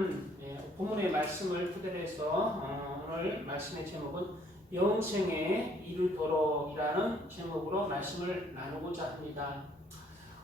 우리는 본문의 말씀을 토대로 해서 오늘 말씀의 제목은 영생에 이르도록이라는 제목으로 말씀을 나누고자 합니다.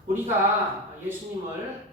우리가 예수님을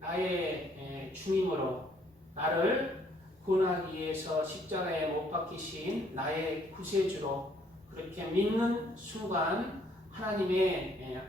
나의 주님으로 나를 구원하기 위해서 십자가에 못 박히신 나의 구세주로 그렇게 믿는 순간 하나님의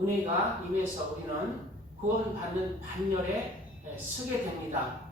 은혜가 임해서 우리는 구원받는 반열에 서게 됩니다.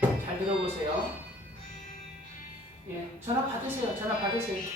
잘 들어보세요. 전화 받으세요. 전화 받으세요.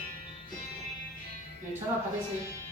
전화 받으세요.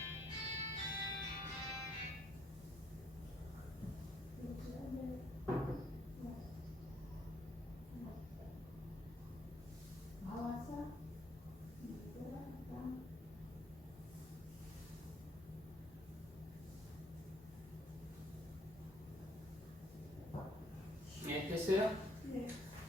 됐어요?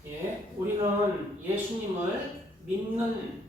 네. 우리는 예수님을 믿는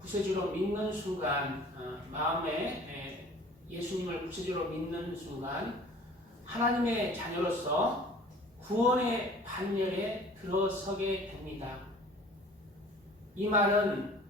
구세주로 믿는 순간, 마음에 예수님을 구세주로 믿는 순간 하나님의 자녀로서 구원의 반열에 들어서게 됩니다. 이 말은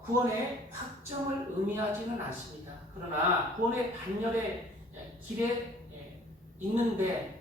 구원의 확정을 의미하지는 않습니다. 그러나 구원의 반열의 길에 있는데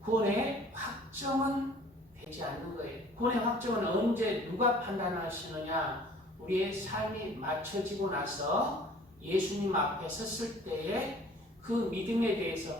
구원의 확정은 되지 않는 거예요. 구원의 확정은 언제 누가 판단하시느냐? 우리의 삶이 맞춰지고 나서 예수님 앞에 섰을 때에 그 믿음에 대해서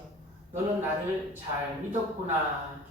너는 나를 잘 믿었구나.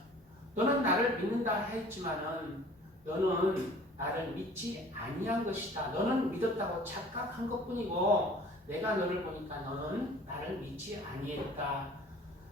너는 나를 믿는다 했지만은 너는 나를 믿지 아니한 것이다. 너는 믿었다고 착각한 것뿐이고 내가 너를 보니까 너는 나를 믿지 아니했다.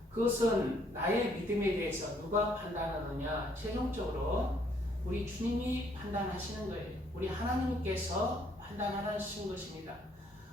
그것은 나의 믿음에 대해서 누가 판단하느냐? 최종적으로 우리 주님이 판단하시는 거예요. 우리 하나님께서 판단하시는 것입니다.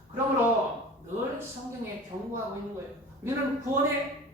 그러므로 늘 성경에 경고하고 있는 거예요. 우리는 구원에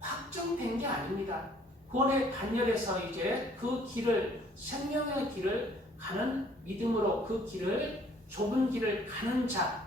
확정된 게 아닙니다. 구원의 반열에서 이제 그 길을, 생명의 길을 가는 믿음으로 그 길을, 좁은 길을 가는 자,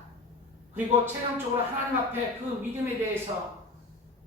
그리고 최종적으로 하나님 앞에 그 믿음에 대해서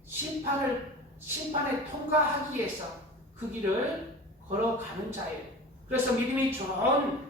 심판에 통과하기 위해서 그 길을 걸어가는 자예요. 그래서 믿음이 좋은,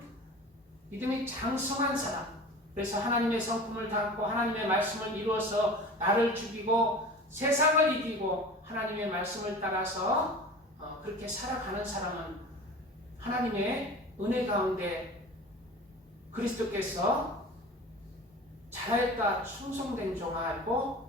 믿음이 장성한 사람, 그래서 하나님의 성품을 담고 하나님의 말씀을 이루어서 나를 죽이고 세상을 이기고 하나님의 말씀을 따라서 그렇게 살아가는 사람은 하나님의 은혜 가운데 그리스도께서 잘하였다 충성된 종하고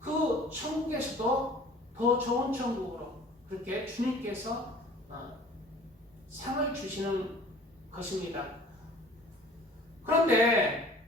그 천국에서도 더 좋은 천국으로 그렇게 주님께서 상을 주시는 것입니다. 그런데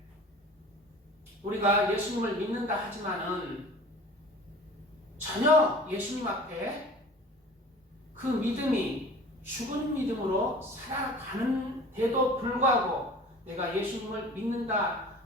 우리가 예수님을 믿는다 하지만은 전혀 예수님 앞에 그 믿음이 죽은 믿음으로 살아가는데도 불구하고 내가 예수님을 믿는다,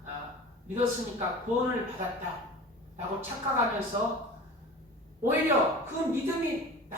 믿었으니까 구원을 받았다 라고 착각하면서 오히려 그 믿음이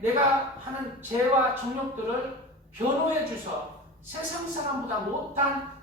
내가 하는 죄와 정욕들을 변호해 주서 세상 사람보다 못한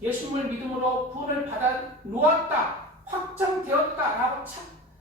예수님을 믿음으로 구원을 받아 놓았다, 확정되었다 라고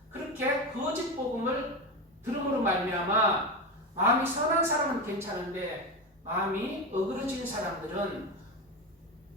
그렇게 거짓 복음을 들음으로 말미암아 마음이 선한 사람은 괜찮은데 마음이 어그러진 사람들은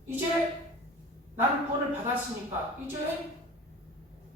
이제 나는 구원을 받았으니까 이제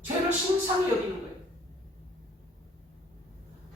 죄를 심상히 여기는 거예요.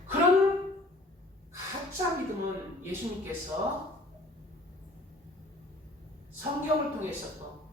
그런 가짜 믿음은 예수님께서 성경을 통해서도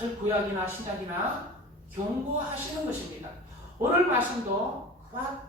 늘 구약이나 신약이나 경고하시는 것입니다. 오늘 말씀도 그와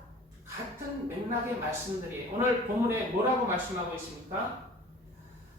같은 맥락의 말씀들이 오늘 본문에 뭐라고 말씀하고 있습니까?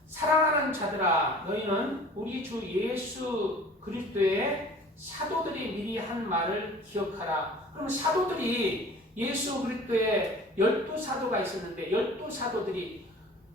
사랑하는 자들아 너희는 우리 주 예수 그리스도의 사도들이 미리 한 말을 기억하라. 그럼 사도들이 예수 그리스도의 12사도가 있었는데 12사도들이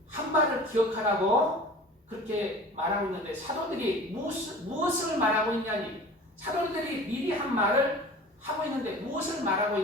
한 말을 기억하라고 그렇게 말하고 있는데 사도들이 무엇을 말하고 있냐니 사도들이 미리 한 말을 하고 있는데 무엇을 말하고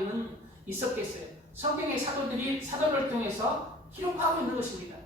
있었겠어요? 성경의 사도를 통해서 기록하고 있는 것입니다.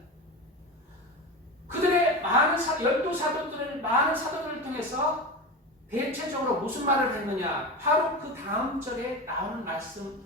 그들의 많은 12사도들을 많은 사도들을 통해서 대체적으로 무슨 말을 했느냐? 바로 그 다음 절에 나오는 말씀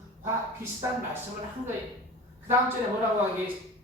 비슷한 말씀을 한 거예요. 그 다음 절에 뭐라고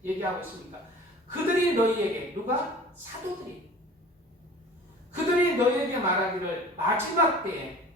얘기하고 있습니까? 그들이 너희에게, 누가? 사도들이. 그들이 너희에게 말하기를 마지막 때에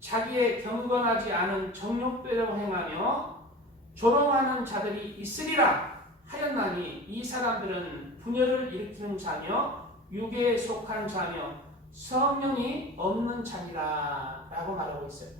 자기의 경건하지 않은 정욕대로 행하며 조롱하는 자들이 있으리라 하였나니 이 사람들은 분열을 일으키는 자며 육에 속한 자며 성령이 없는 자니라 라고 말하고 있어요.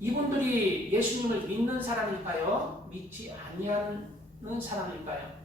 이분들이 예수님을 믿는 사람일까요? 믿지 아니하는 사람일까요?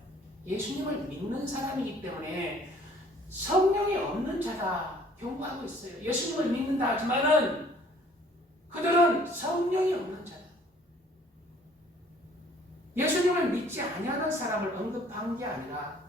예수님을 믿는 사람이기 때문에 성령이 없는 자다 경고하고 있어요. 예수님을 믿는다 하지만은 그들은 성령이 없는 자다. 예수님을 믿지 아니하는 사람을 언급한 게 아니라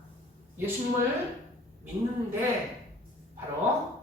예수님을 믿는데 바로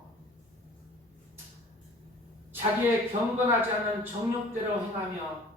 자기의 경건하지 않은 정욕대로 행하며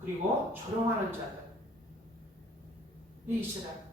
그리고 조롱하는 자들 이 이스라엘.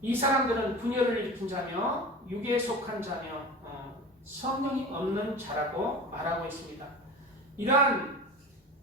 이 사람들은 분열을 일으킨 자며 육에 속한 자며 성령이 없는 자라고 말하고 있습니다. 이러한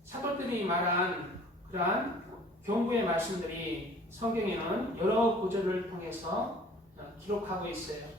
사도들이 말한 그러한 경고의 말씀들이 성경에는 여러 구절을 통해서 기록하고 있어요.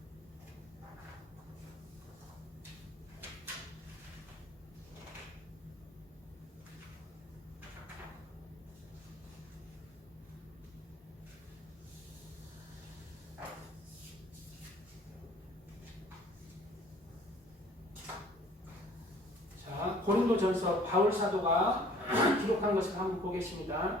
고린도전서 바울 사도가 기록한 것을 한번 보겠습니다.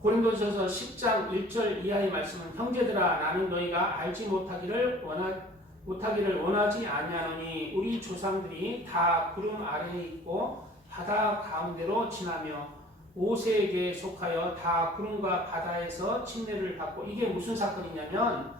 고린도전서 10장 1절 이하의 말씀은 형제들아 나는 너희가 알지 못하기를 원하지 아니하노니 우리 조상들이 다 구름 아래에 있고 바다 가운데로 지나며 모세에게 속하여 다 구름과 바다에서 침례를 받고 이게 무슨 사건이냐면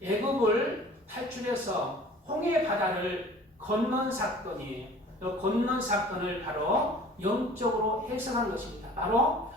애굽을 탈출해서 홍해 바다를 건넌 사건이에요. 건넌 사건을 바로 영적으로 해석한 것입니다. 바로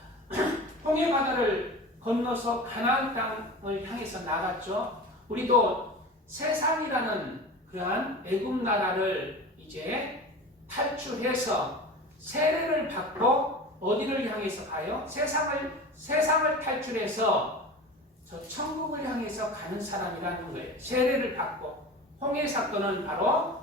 홍해 바다를 건너서 가나안 땅을 향해서 나갔죠. 우리도 세상이라는 그러한 애굽 나라를 이제 탈출해서 세례를 받고 어디를 향해서 가요? 세상을 탈출해서 저 천국을 향해서 가는 사람이라는 거예요. 세례를 받고 홍해 사건은 바로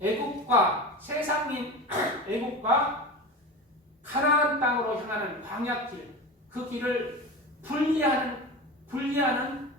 애굽과 애굽과 가나안 땅으로 향하는 광야길, 그 길을 분리하는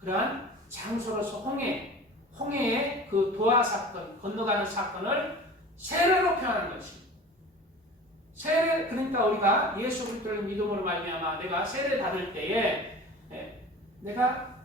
그러한 장소로서 홍해의 그 도하 사건, 건너가는 사건을 세례로 표현하는 것입니다. 세례, 그러니까 우리가 예수 그리스도를 믿음으로 말미암아 내가 세례 받을 때에 내가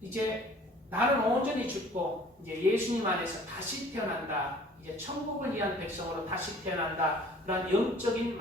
이제 나는 온전히 죽고 이제 예수님 안에서 다시 태어난다. 이제 천국을 위한 백성으로 다시 태어난다. 그런 영적인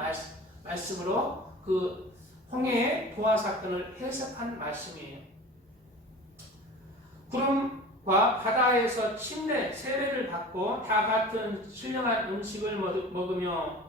말씀으로 그 홍해의 도하 사건을 해석한 말씀이에요. 구름과 바다에서 세례를 받고 다 같은 신령한 음식을 먹으며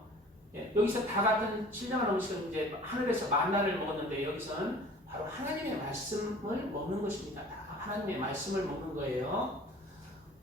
여기서 다 같은 신령한 음식은 이제 하늘에서 만나를 먹었는데 여기서는 바로 하나님의 말씀을 먹는 것입니다. 하나님의 말씀을 먹는 거예요.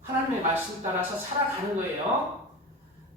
하나님의 말씀 따라서 살아가는 거예요.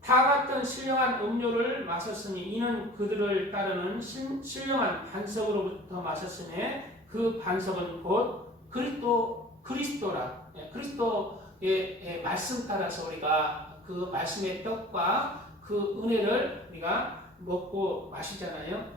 다 같은 신령한 음료를 마셨으니 이는 그들을 따르는 신령한 반석으로부터 마셨으니 그 반석은 곧 그리스도라. 그리스도의 말씀 따라서 우리가 그 말씀의 떡과 그 은혜를 우리가 먹고 마시잖아요.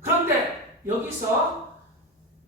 그런데 여기서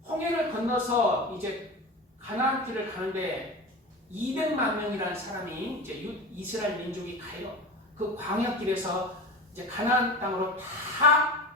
홍해를 건너서 이제 가나안 길을 가는데 200만 명이라는 사람이 이제 이스라엘 민족이 가요. 그 광야길에서 이제 가나안 땅으로 다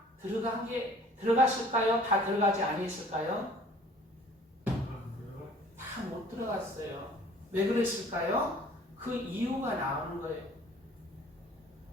들어갔을까요? 다 들어가지 아니했을까요? 다 못 들어갔어요. 왜 그랬을까요? 그 이유가 나오는 거예요.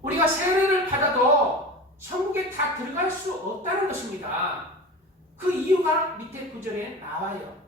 우리가 세례를 받아도 천국에 다 들어갈 수 없다는 것입니다. 그 이유가 밑에 구절에 나와요.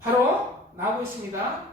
바로 나오고 있습니다.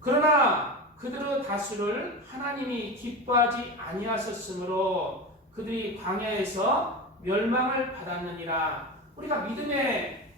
그러나 그들의 다수를 하나님이 기뻐하지 아니하셨으므로 그들이 광야에서 멸망을 받았느니라. 우리가 믿음의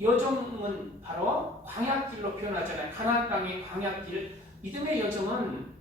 여정은 바로 광야길로 표현하잖아요. 가나안 땅의 광야길. 믿음의 여정은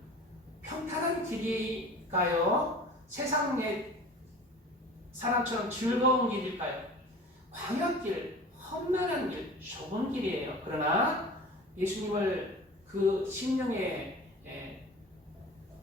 평탄한 길일까요? 세상의 사람처럼 즐거운 길일까요? 광야길, 험난한 길, 좁은 길이에요. 그러나 예수님을 그 심령에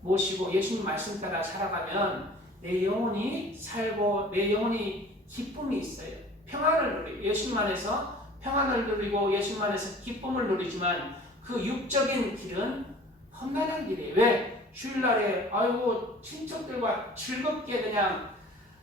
모시고 예수님 말씀 따라 살아가면 내 영혼이 살고 내 영혼이 기쁨이 있어요. 평안을 누리고 예수님 안에서 평안을 누리고 예수님 안에서 기쁨을 누리지만 그 육적인 길은 험난한 길이에요. 왜? 주일날에 아이고 친척들과 즐겁게 그냥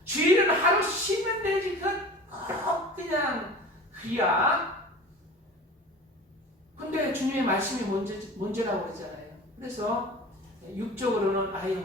주일은 하루 쉬면 되지 그냥 그야. 근데 주님의 말씀이 문제라고 그러잖아요. 그래서 육적으로는 아유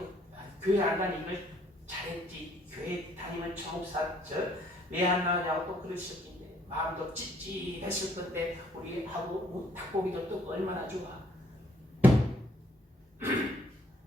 교회 안 다니면 잘했지. 교회 다니면 정옥사 왜 안 나오냐고 또 그러실 텐데 마음도 찝찝했을 건데 우리 하고 닭고기도 또 얼마나 좋아.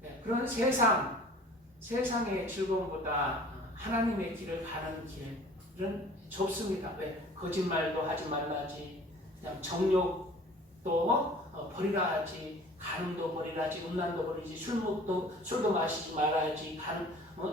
네, 그런 세상의 즐거움보다 하나님의 길을 가는 길은 좁습니다. 왜? 거짓말도 하지 말라지, 그냥 정욕도 버리라 하지, 간음도 버리라 하지, 음란도 버리지, 술도 마시지 말아야지,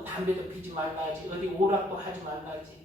담배도 피지 말아야지, 어디 오락도 하지 말아야지.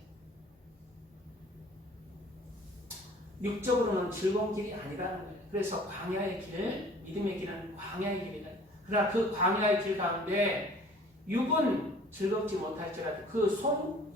육적으로는 즐거운 길이 아니라는 거예요. 그래서 광야의 길, 믿음의 길은 광야의 길이다. 그러나 그 광야의 길 가운데 육은 즐겁지 못할지라도 그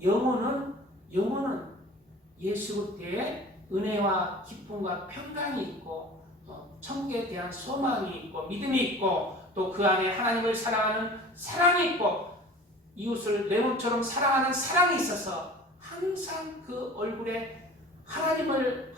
영혼은 예수 그리스도의 은혜와 기쁨과 평강이 있고 천국에 대한 소망이 있고 믿음이 있고 또 그 안에 하나님을 사랑하는 사랑이 있고 이웃을 내 몸처럼 사랑하는 사랑이 있어서 항상 그 얼굴에 하나님을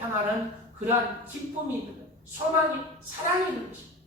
향하는 그러한 기쁨이, 소망이, 사랑이 있는 것입니다.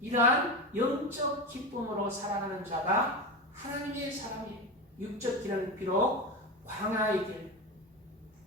이러한 영적 기쁨으로 살아가는 자가 하나님의 사람이에요. 육적 길은 비록 광야의 길.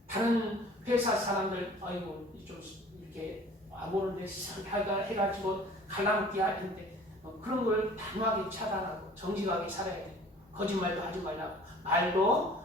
다른 회사 사람들 아이고 좀 이렇게 와보는데 해가지고 갈라먹기 하는데 그런 걸 단호하게 차단하고 정직하게 살아야 돼요. 거짓말도 하지 말라고. 말도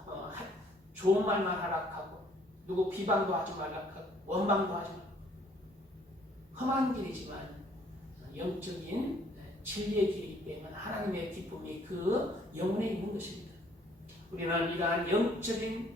좋은 말만 하라고. 누구 비방도 하지 말라고. 원망도 하지 말라고. 험한 길이지만 영적인 진리의 길이기 때문에 하나님의 기쁨이 그 영혼에 있는 것입니다. 우리는 이러한 영적인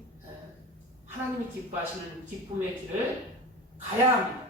하나님이 기뻐하시는 기쁨의 길을 가야 합니다.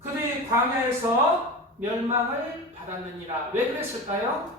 그들이 광야에서 멸망을 받았느니라. 왜 그랬을까요?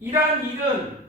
이러한 일은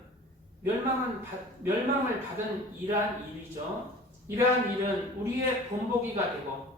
멸망을 받은 이러한 일이죠. 이러한 일은 우리의 본보기가 되고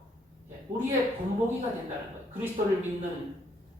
우리의 본보기가 된다는 거예요. 그리스도를 믿는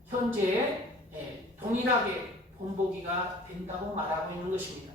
현재의 동일하게 본보기가 된다고 말하고 있는 것입니다.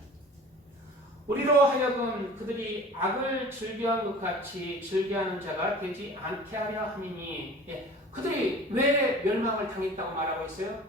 우리로 하여금 그들이 악을 즐겨한 것 같이 즐겨하는 자가 되지 않게 하려 함이니 그들이 왜 멸망을 당했다고 말하고 있어요?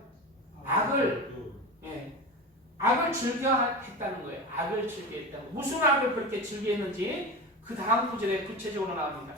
악을 즐겨했다는 거예요. 악을 즐겨했다고. 무슨 악을 그렇게 즐겨했는지 그 다음 구절에 구체적으로 나옵니다.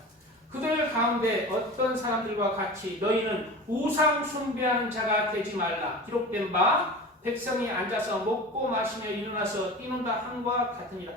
그들 가운데 어떤 사람들과 같이 너희는 우상 숭배하는 자가 되지 말라. 기록된 바 백성이 앉아서 먹고 마시며 일어나서 뛰는다 함과 같으니라.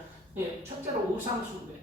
첫째로 우상 숭배.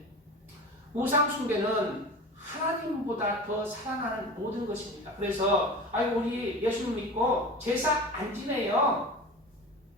우상 숭배는 하나님보다 더 사랑하는 모든 것입니다. 그래서 우리 예수님 믿고 제사 안 지내요.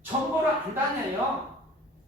정보를 안 다녀요.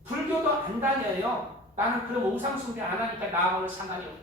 불교도 안 다녀요. 나는 그럼 우상 숭배 안 하니까 나하고는 상관이 없다.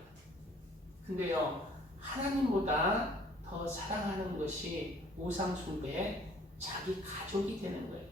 근데요, 하나님보다 더 사랑하는 것이 우상 숭배의 자기 가족이 되는 거예요.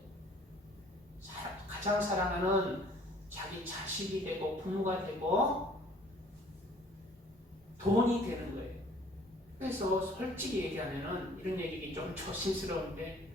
가장 사랑하는 자기 자식이 되고 부모가 되고 돈이 되는 거예요. 그래서 솔직히 얘기하면은 이런 얘기가 좀 조심스러운데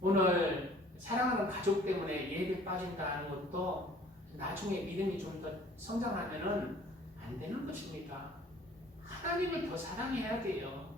오늘 사랑하는 가족 때문에 예배 빠진다는 것도 나중에 믿음이 좀 더 성장하면은 안 되는 것입니다. 하나님을 더 사랑해야 돼요.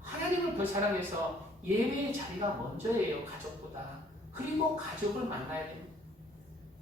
하나님을 더 사랑해서 예배의 자리가 먼저예요. 가족보다. 그리고 가족을 만나야 됩니다.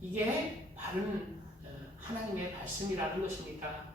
이게 바른 하나님의 말씀이라는 것입니다.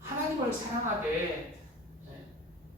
하나님을 사랑하되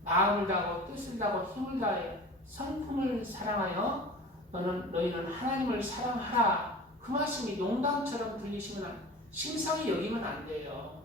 마음을 다하고 뜻을 다하고 힘을 다하여 성품을 사랑하여 너희는 하나님을 사랑하라. 그 말씀이 농담처럼 들리시면 심상히 여기면 안 돼요.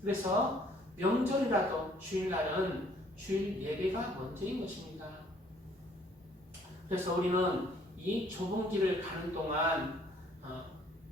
그래서 명절이라도 주일날은 주일 예배가 먼저인 것입니다. 그래서 우리는 이 좁은 길을 가는 동안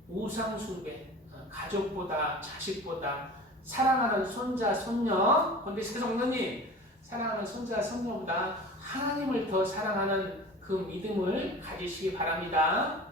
우상숭배, 가족보다 자식보다 사랑하는 손자, 손녀, 권대식 성도님, 사랑하는 손자, 손녀보다 하나님을 더 사랑하는 그 믿음을 가지시기 바랍니다.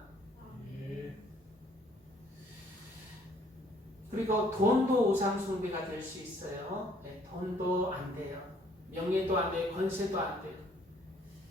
그리고 돈도 우상숭배가 될 수 있어요. 네, 돈도 안 돼요. 명예도 안 돼요. 권세도 안 돼요.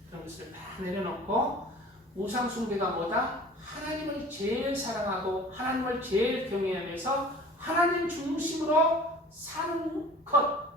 그런 것을 다 내려놓고 우상숭배가 뭐다? 하나님을 제일 사랑하고 하나님을 제일 경외하면서 하나님 중심으로 사는 것.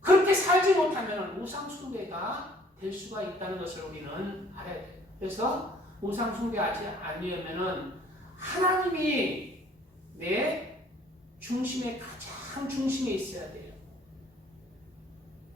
그렇게 살지 못하면 우상숭배가 될 수가 있다는 것을 우리는 알아야 돼요. 그래서 우상숭배하지 않으려면 하나님이 내 중심에 가장 중심에 있어야 돼요.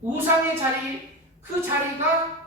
우상의 자리, 그 자리가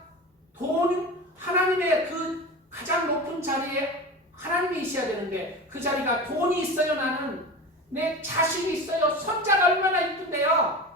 하나님의 그 가장 높은 자리에 하나님이 있어야 되는데 그 자리가 돈이 있어요. 나는 내 자식이 있어요. 손자가 얼마나 이쁜데요.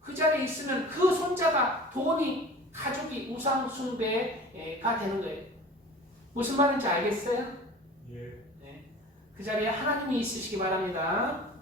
그 자리에 있으면 그 손자가 돈이 가족이 우상숭배가 되는 거예요. 무슨 말인지 알겠어요? 예. 그 자리에 하나님이 있으시기 바랍니다.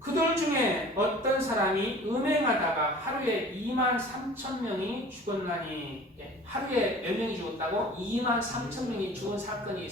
그들 중에 어떤 사람이 음행하다가 하루에 23,000명이 죽었나니, 하루에 몇 명이 죽었다고? 23,000명이 죽은 사건이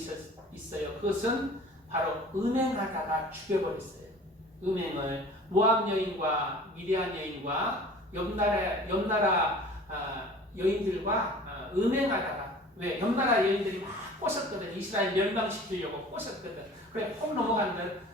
있어요. 그것은 바로 음행하다가 죽여버렸어요. 음행을 모압 여인과 미디안 여인과 옆나라 여인들과 음행하다가, 왜? 옆나라 여인들이 막 꼬셨거든. 이스라엘 멸망시키려고 꼬셨거든. 그래 폭 넘어간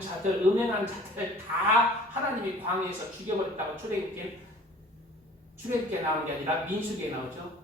자들, 음행한 자들 다 하나님이 광야에서 죽여버렸다고 출애굽기에 나온 게 아니라 민수기에 나오죠.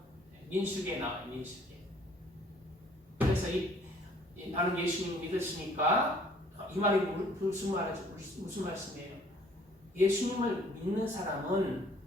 민수기에 나와요. 민수기에. 그래서 나는 예수님 믿으시니까 이 말이 무슨 말씀이에요? 예수님을 믿는 사람은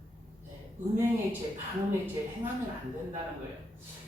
음행의 죄, 간음의 죄 행하면 안 된다는 거예요.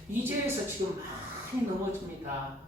이 죄에서 지금 많이 넘어집니다.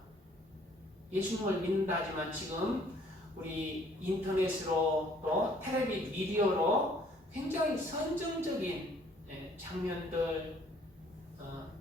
예수님을 믿는다 하지만 지금 우리 인터넷으로 또 텔레비 미디어로 굉장히 선정적인 장면들,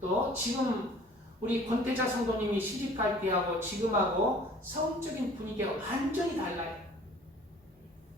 또 지금 우리 권태자 성도님이 시집갈 때하고 지금하고 성적인 분위기가 완전히 달라요.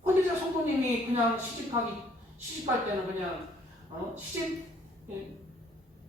권태자 성도님이 그냥 시집갈 때는 그냥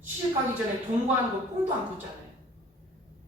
시집가기 전에 동거하는 거 꿈도 안 꿨잖아요.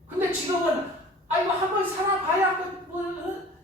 근데 지금은 이거 한번 살아봐야 한번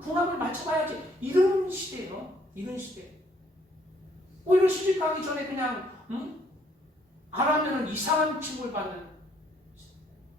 궁합을 맞춰봐야지. 이런 시대예요. 이런 시대. 오히려 시집가기 전에 그냥 안 하면은 이상한 취급을 받는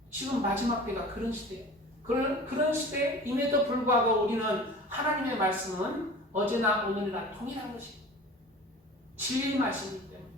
지금 마지막 때가 그런 시대. 그런 시대임에도 불구하고 우리는 하나님의 말씀은 어제나 오늘이나 통일한 것입니다. 진리의 말씀이기 때문에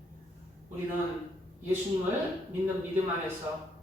우리는 예수님을 믿는 믿음 안에서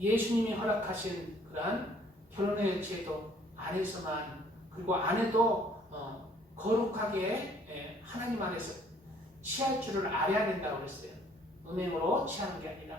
예수님이 허락하신 그러한 결혼의 제도 안에서만, 그리고 안에도 거룩하게 하나님 안에서 취할 줄을 알아야 된다고 그랬어요. 음행으로 취하는 게 아니라.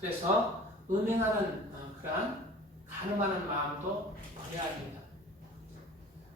그래서 음행하는 그러한 간음하는 마음도 버려야 합니다.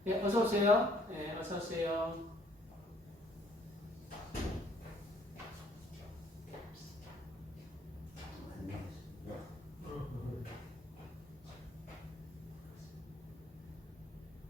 네, 어서 오세요. 네, 어서 오세요.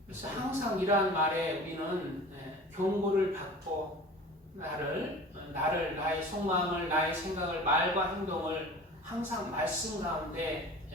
그래서 항상 이러한 말에 우리는 경고를 받고 나의 속마음을, 나의 생각을, 말과 행동을 항상 말씀 가운데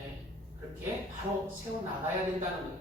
그렇게 바로 세워 나가야 된다는 거예요.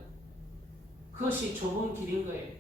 그것이 좁은 길인 거예요.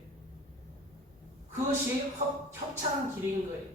그것이 협착한 길인 거예요.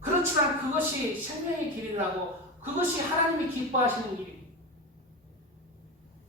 그렇지만 그것이 생명의 길이라고, 그것이 하나님이 기뻐하시는 길이에요.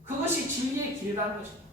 그것이 진리의 길이라는 것입니다.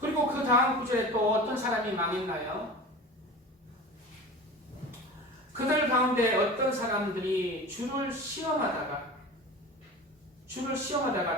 그리고 그 다음 구절에 또 어떤 사람이 망했나요? 그들 가운데 어떤 사람들이 주를 시험하다가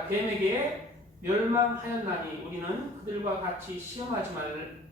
뱀에게 멸망하였나니 우리는 그들과 같이 시험하지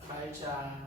말자.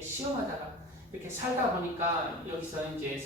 시험하다가 이렇게 살다 보니까 여기서 이제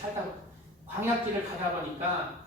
광야길을 가다 보니까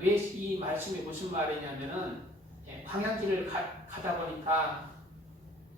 왜 이 말씀이 무슨 말이냐면은 광야길을 가다 보니까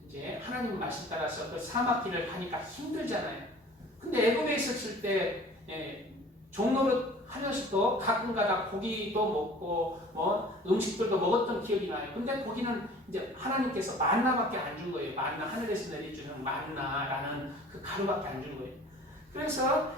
이제 하나님 말씀 따라서 그 사막길을 가니까 힘들잖아요. 근데 애굽에 있었을 때 종로를 하면서도 가끔가다 고기도 먹고 뭐 음식들도 먹었던 기억이 나요. 근데 거기는 이제 하나님께서 만나밖에 안 준 거예요. 만나, 하늘에서 내려주는 만나라는 그 가루밖에 안 준 거예요. 그래서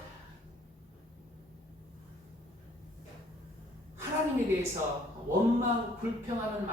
하나님에 대해서 원망 불평하는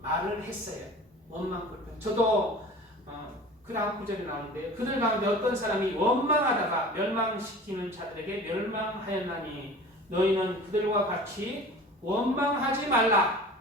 말을 했어요. 원망 불평. 저도 그 다음 구절이 나오는데요. 그들 가운데 어떤 사람이 원망하다가 멸망시키는 자들에게 멸망하였나니 너희는 그들과 같이 원망하지 말라.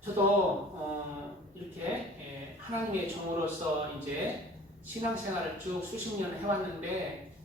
저도 이렇게 하나님의 종으로서 이제 신앙생활을 쭉 수십 년 해왔는데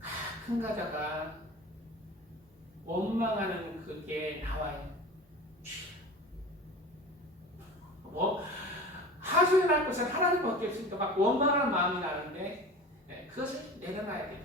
가끔 가다가 원망하는 그게 나와요. 하소연 할 것은 하나님밖에 없으니까 막 원망하는 마음이 나는데 그것을 내려놔야 돼요.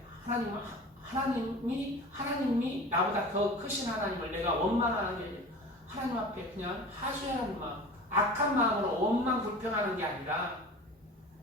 하나님이 나보다 더 크신 하나님을 내가 원망하는 게 하나님 앞에 그냥 하소연하는 마음, 악한 마음으로 원망 불평하는 게 아니라,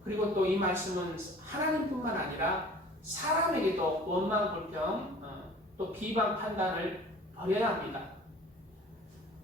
그리고 또 이 말씀은 하나님뿐만 아니라 사람에게도 원망 불평, 또 비방 판단을 버려야 합니다.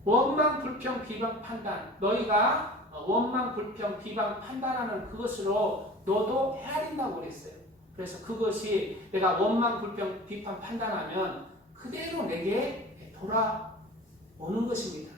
원망 불평 비방 판단, 너희가 원망 불평 비방 판단하는 그것으로 너도 헤아린다고 그랬어요. 그래서 그것이 내가 원망 불평 비판 판단하면 그대로 내게 돌아오는 것입니다.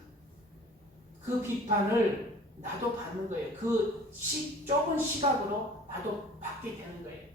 그 비판을 나도 받는 거예요. 그 좁은 시각으로 나도 받게 되는 거예요.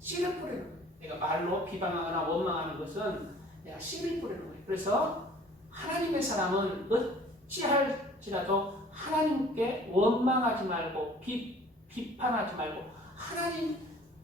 씨를 뿌리는 거예요. 내가 말로 비방하거나 원망하는 것은 내가 씨를 뿌리는 거예요. 그래서 하나님의 사람은 어찌할지라도 하나님께 원망하지 말고 비판하지 말고 하나님,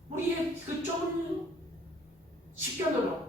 우리의 그 좁은 식견으로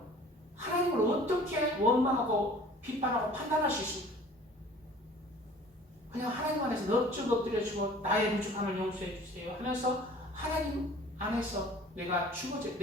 하나님을 어떻게 원망하고 비판하고 판단할 수 있습니까? 그냥 하나님 안에서 넙죽 엎드려주고 나의 부족함을 용서해 주세요 하면서 하나님 안에서 내가 죽어져요.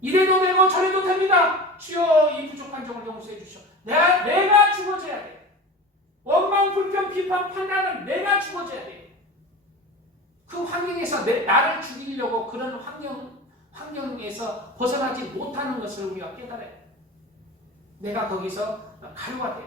이래도 되고 저래도 됩니다. 주여 이 부족한 점을 용서해 주시오. 내가 죽어져야 돼. 원망, 불평, 비판, 판단은 내가 죽어져야 돼. 그 환경에서 나를 죽이려고 그런 환경에서 벗어나지 못하는 것을 우리가 깨달아야 돼. 내가 거기서 가루가 돼.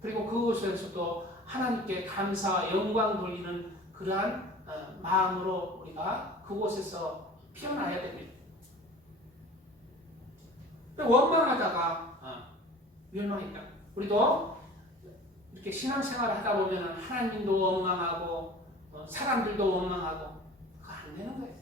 그리고 그곳에서도 하나님께 감사와 영광 돌리는 그러한 마음으로 우리가 그곳에서 피어나야 됩니다. 원망하다가 멸망했다. 우리도 이렇게 신앙생활을 하다 보면 하나님도 원망하고 사람들도 원망하고 그거 안 되는 거예요.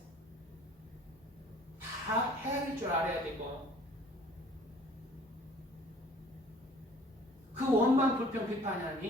다 헤아릴 줄 알아야 되고 그 원망 불평 비판하는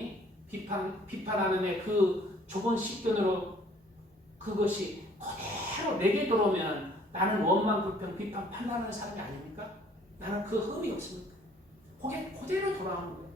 그 좁은 식견으로 그것이 그대로 내게 들어오면 나는 원망 불평 비판 판단하는 사람이 아닙니까? 나는 그 흠이 없습니까? 그게 그대로 돌아오는 거예요.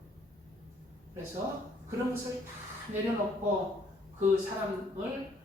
그래서 그런 것을 다 내려놓고 그 사람을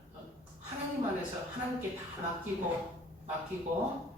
하나님 안에서 하나님께 다 맡기고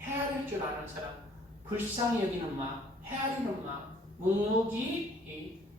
헤아릴 줄 아는 사람, 불쌍히 여기는 마음, 헤아리는 마음, 묵묵히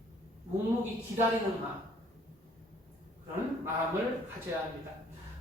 기다리는 마음, 그런 마음을 가져야 합니다.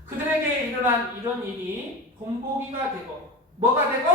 그들에게 일어난 이런 일이 본보기가 되고 뭐가 되고?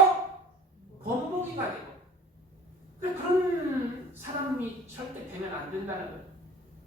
본보기가 되고. 그런 사람이 절대 되면 안 된다는 거예요.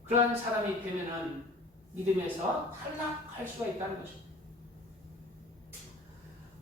그러한 사람이 되면은 믿음에서 탈락할 수가 있다는 것입니다.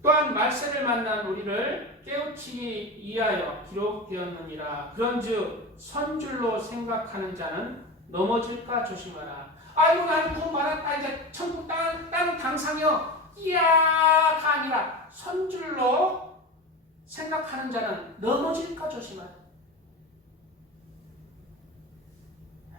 또한 말세를 만난 우리를 깨우치기 위하여 기록되었느니라. 그런즉 선줄로 생각하는 자는 넘어질까 조심하라. 아이고 나는 구원 받았다 이제 천국 땅 당상이여 이야가 아니라 선줄로 생각하는 자는 넘어질까 조심하라.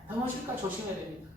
넘어질까 조심해야 됩니다.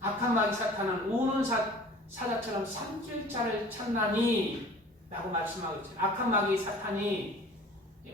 악한 마귀 사탄은 우는 사자처럼 삼킬 자를 찾나니 라고 말씀하고 있어요. 악한 마귀 사탄이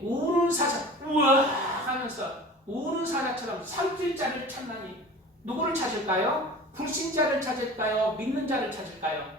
우는 사자 우와 하면서 우는 사자처럼 삼킬 자를 찾나니 누구를 찾을까요? 불신자를 찾을까요? 믿는 자를 찾을까요?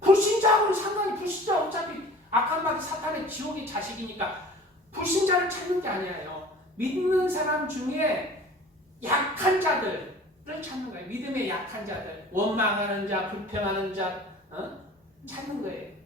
불신자하고는 상관이 불신자 어차피 악한 마귀 사탄의 지옥의 자식이니까 불신자를 찾는 게 아니에요. 믿는 사람 중에 약한 자들을 찾는 거예요. 믿음의 약한 자들, 원망하는 자, 불평하는 자 찾는 거예요.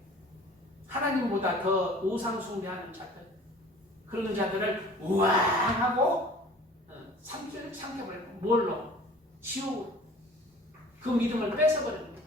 하나님보다 더 우상 숭배하는 자들, 그런 자들을 우왕하고 삼켜버리고 뭘로? 지옥으로. 그 믿음을 뺏어버리는 거예요.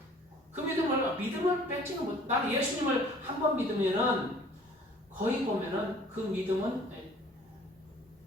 그 믿음을 뺏지는 못. 나는 예수님을 한 번 믿으면은 거의 보면은 그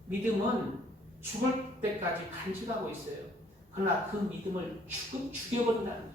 믿음은 죽을 때까지 간직하고 있어요. 그러나 그 믿음을 죽여버린다는 거예요.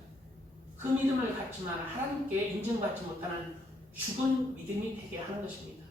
그 믿음을 갖지만 하나님께 인정받지 못하는 죽은 믿음이 되게 하는 것입니다.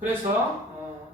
그래서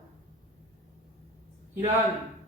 이러한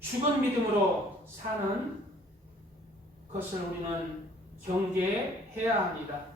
죽은 믿음으로 사는 것을 우리는 경계해야 합니다.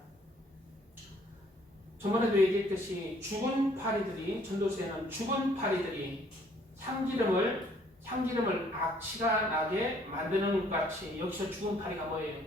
저번에도 얘기했듯이 죽은 파리들이, 전도서에는 죽은 파리들이 향기름을 악취가 나게 만드는 것 같이, 여기서 죽은 파리가 뭐예요?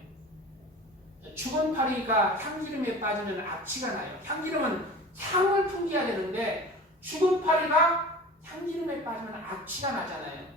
죽은 파리가 향기름에 빠지면 악취가 나요. 향기름은 향을 풍겨야 되는데 죽은 파리가 향기름에 빠지면 악취가 나잖아요.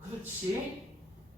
그렇지.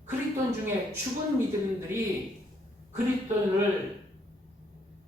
그리스도인 중에 죽은 믿음인들이 그리스도인을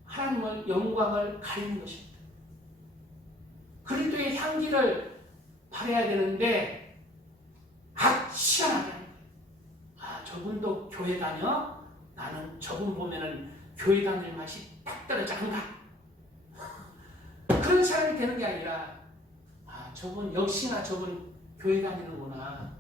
하나님의 영광을 가리는 것입니다. 그리스도의 향기를 발해야 되는데 악취가 나게 하는 거예요. 아, 저분도 교회 다녀? 나는 저분 보면은 교회 다닐 맛이 딱 떨어져 안 가. 그런 사람이 되는 게 아니라 아, 저분 역시나 저분 교회 다니는구나.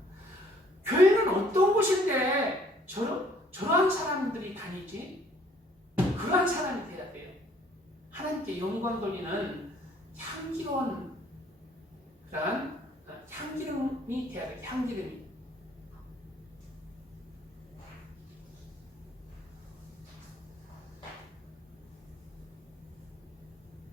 교회는 어떤 곳인데 저러한 사람들이 다니지? 그러한 사람이 돼야 돼요. 하나님께 영광 돌리는 향기로운 그런 향기름이 돼야 돼요. 향기름이.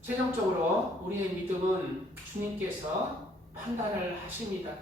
최종적으로 우리의 믿음은 주님께서 판단을 하십니다.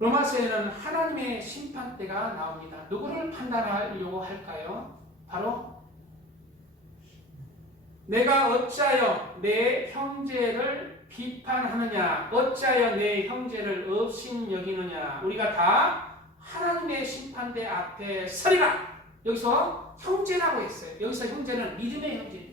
로마서에는 하나님의 심판대가 나옵니다. 누구를 판단하려고 할까요? 바로 내가 어찌하여 내 형제를 비판하느냐, 어찌하여 내 형제를 업신여기느냐. 우리가 다 하나님의 심판대 앞에 서리라. 여기서 형제라고 했어요. 여기서 형제는 믿음의 형제입니다.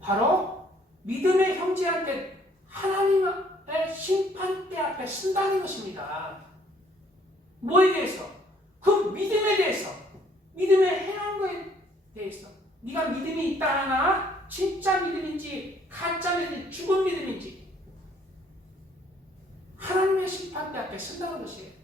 바로 믿음의 형제한테 하나님의 심판대 앞에 쓴다는 것입니다. 뭐에 대해서? 그 믿음에 대해서, 믿음의 행한 거에 대해서. 네가 믿음이 있다 하나 진짜 믿음인지 가짜 믿음인지 죽은 믿음인지 하나님의 심판대 앞에 쓴다는 것이에요.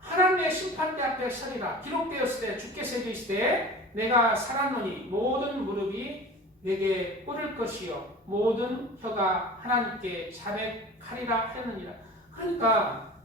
하나님의 심판대 앞에 서리라. 기록되었을 때, 주께서 해주실 때 내가 살았노니 모든 무릎이 내게 꿇을 것이요 모든 혀가 하나님께 자백하리라 하였느니라. 그러니까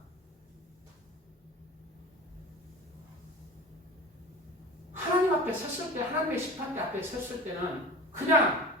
하나님 앞에 섰을 때, 하나님의 심판대 앞에 섰을 때는 그냥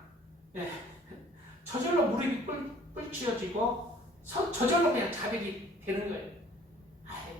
저절로 무릎이 꿇혀지고 저절로 그냥 자백이 되는 거예요.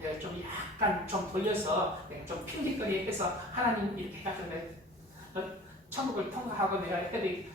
내가 좀 약간 좀 돌려서 내가 좀 핑계거리 해서 하나님 이렇게 해가지고 내가 천국을 통과하고 내가 해야 돼.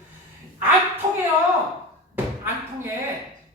안 통해요. 안 통해.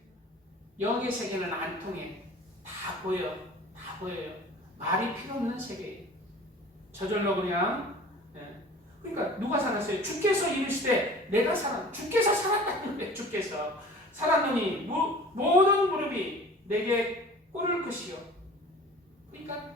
영의 세계는 안 통해. 다 보여. 다 보여요. 말이 필요 없는 세계예요. 저절로 그냥. 그러니까 누가 살았어요? 주께서 이르시되 내가 주께서 살았다는 거예요. 주께서 살았느니 모든 무릎이 내게 꿇을 것이요. 그러니까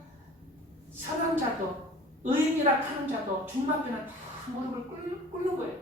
선한 자도 의인이라 하는 자도 주님 앞에는 다 무릎을 꿇는 거예요.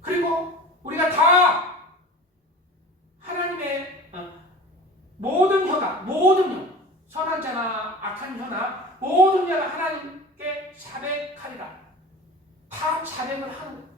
그리고 우리가 다 하나님의 모든 혀가, 모든 혀, 선한 자나 악한 혀나 모든 혀가 하나님께 자백하리라. 다 자백을 하는 거예요.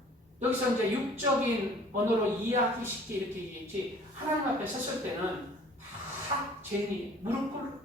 여기서 이제 육적인 언어로 이해하기 쉽게 이렇게 얘기했지, 하나님 앞에 섰을 때는 다 죄인이 무릎 꿇고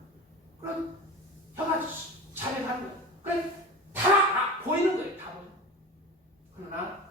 그런 혀가 자백하는 거예요. 그래 다 보이는 거예요. 다 보이는 거예요. 그러나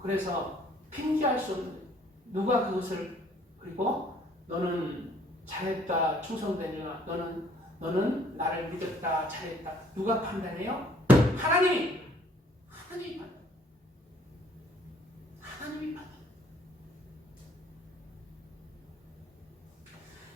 그래서 핑계할 수 없는 거예요. 누가 그것을, 그리고 너는 잘했다, 충성되냐, 너는 나를 믿었다, 잘했다, 누가 판단해요? 하나님이 판단. 하나님이 판단.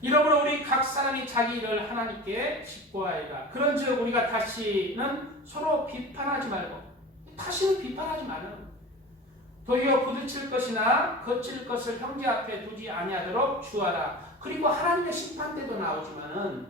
이러므로 우리 각 사람이 자기 일을 하나님께 직고하리라. 그런즉 우리가 다시는 서로 비판하지 말고, 다시는 비판하지 말라는, 도리어 부딪힐 것이나 거칠 것을 형제 앞에 두지 아니하도록 주하라. 그리고 하나님의 심판대도 나오지만은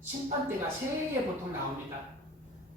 심판대가 세 개 보통 나옵니다.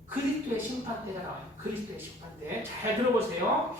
그리스도의 심판대가 나와요. 그리스도의 심판대. 잘 들어보세요.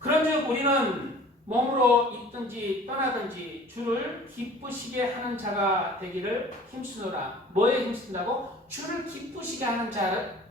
그런즉 우리는 몸으로 있든지 떠나든지 주를 기쁘시게 하는 자가 되기를 힘쓰노라. 뭐에 힘쓴다고? 주를 기쁘시게 하는 자,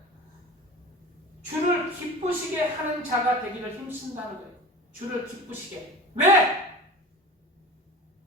주를 기쁘시게 하는 자가 되기를 힘쓴다는 거예요. 주를 기쁘시게. 왜?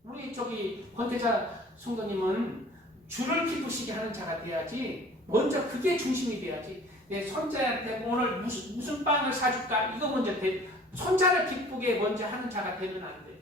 우리 저기 권태자 성도님은 주를 기쁘시게 하는 자가 돼야지, 먼저 그게 중심이 돼야지. 내 손자한테 오늘 무슨 빵을 사줄까? 이거 먼저 손자를 기쁘게 먼저 하는 자가 되면 안 돼요.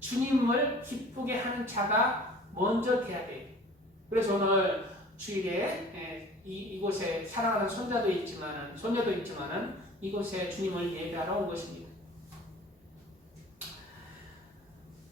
주님을 기쁘게 하는 자가 먼저 돼야 돼요. 그래서 오늘 주일에 이곳에 사랑하는 손자도 있지만은 이곳에 주님을 예배하러 온 것입니다.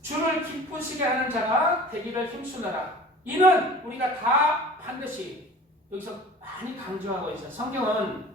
주를 기쁘시게 하는 자가 되기를 힘쓰노라. 이는 우리가 다 반드시, 여기서 많이 강조하고 있어요. 성경은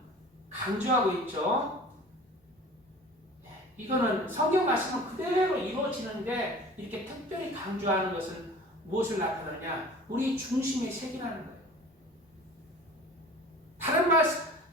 강조하고 있죠. 이거는 성경 말씀은 그대로 이루어지는데 이렇게 특별히 강조하는 것은 무엇을 나타내냐? 우리 중심의 색이라는 거예요.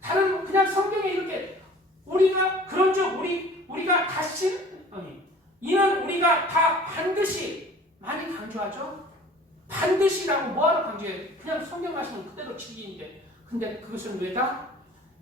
다른 그냥 성경에 이렇게 우리가 그런즉 우리가 다시 이는 우리가 다 반드시, 많이 강조하죠. 반드시라고 뭐하러 강조해요? 그냥 성경 말씀은 그대로 치기인데, 근데 그것은 왜다?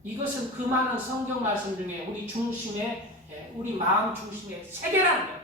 이것은 그 많은 성경 말씀 중에 우리 중심의, 우리 마음 중심의 새겨라는 거예요.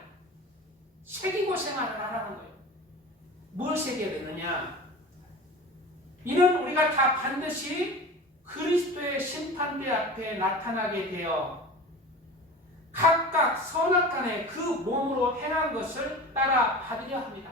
새기고 생활을 하라는 거예요. 뭘 새겨야 되느냐? 이는 우리가 다 반드시 그리스도의 심판대 앞에 나타나게 되어 각각 선악간에 그 몸으로 행한 것을 따라 받으려 합니다.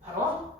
바로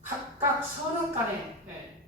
각각 선악간에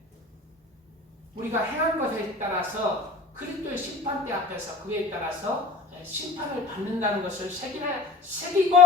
우리가 행한 것에 따라서 그리스도의 심판대 앞에서 그에 따라서 심판을 받는다는 것을 새기고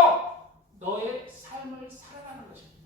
너의 삶을 살아가는 것입니다.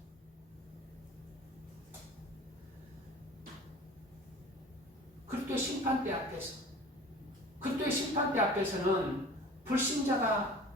그리스도의 심판대 앞에서, 그리스도의 심판대 앞에서는 불신자가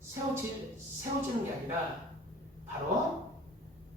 세워지는 게 아니라 바로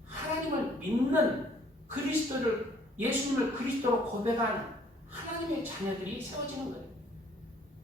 하나님을 믿는, 그리스도를, 예수님을 그리스도로 고백하는 하나님의 자녀들이 세워지는 거예요.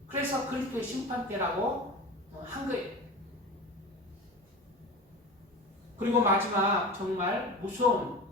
그래서 그리스도의 심판대라고 한 거예요. 그리고 마지막 정말 무서운,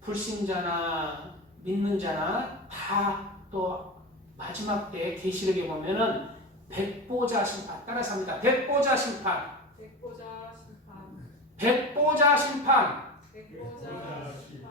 불신자나 믿는 자나 다 또 마지막 때 계시록에 보면은 백보자 심판, 따라서 합니다. 백보자 심판. 백보자 심판. 백보자 심판. 백보자 심판.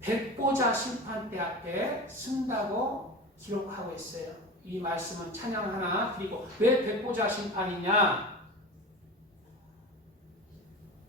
백보자 심판대 앞에 쓴다고 기록하고 있어요. 이 말씀은 찬양 하나 드리고, 왜 백보자 심판이냐?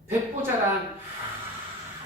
백보자란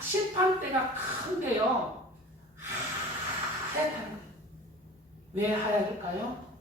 심판대가 큰데요. 하얗다는 거예요. 왜 하얗을까요?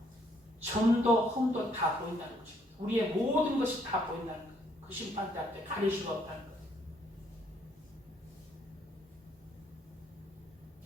점도 흠도 다 보인다는 것입니다. 우리의 모든 것이 다 보인다는 거예요. 그 심판대 앞에 가릴 수가 없다는 거예요.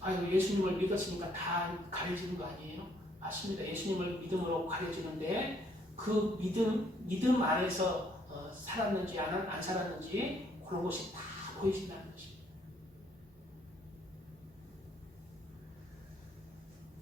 아유, 예수님을 믿었으니까 다 가려지는 거 아니에요? 맞습니다. 예수님을 믿음으로 가려지는데 그 믿음 안에서 살았는지 안 살았는지 그런 것이 다 보이신다는 것입니다.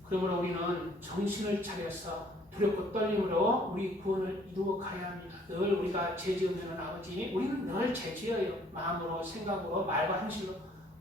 그러므로 우리는 정신을 차려서 두렵고 떨림으로 우리 구원을 이루어 가야 합니다. 늘 우리가 죄 지으면 아버지, 우리는 늘 죄 지어요. 마음으로, 생각으로, 말과 행실로.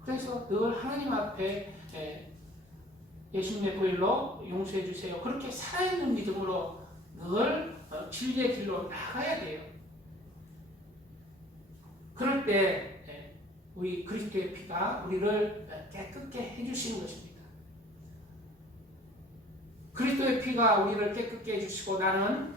그래서 늘 하나님 앞에 예수님의 보혈로 용서해 주세요. 그렇게 살아있는 믿음으로 늘 진리의 길로 나가야 돼요. 그럴 때 우리 그리스도의 피가 우리를 깨끗게 해주시는 것입니다. 그리스도의 피가 우리를 깨끗게 해주시고 나는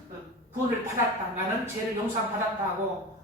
구원을 받았다, 나는 죄를 용서받았다 하고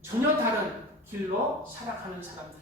전혀 다른 길로 살아가는 사람들,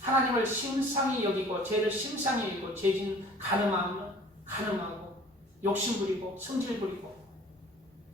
하나님을 심상히 여기고 죄를 심상히 여기고 죄진 가늠하고 욕심부리고 성질부리고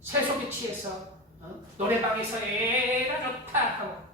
세속에 취해서 노래방에서 에라 좋다 하고,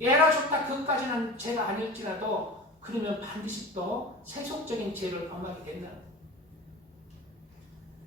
에라 좋다 그것까지는 죄가 아닐지라도 그러면 반드시 또 세속적인 죄를 범하게 된다.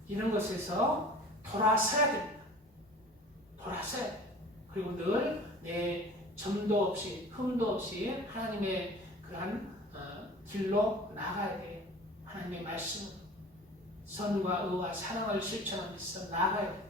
이런 것에서 돌아서야 됩니다. 돌아서야 돼요. 그리고 늘 내 점도 없이 흠도 없이 하나님의 그러한 길로 나가야 돼요. 하나님의 말씀, 선과 의와 사랑을 실천하면서 나가야 돼요.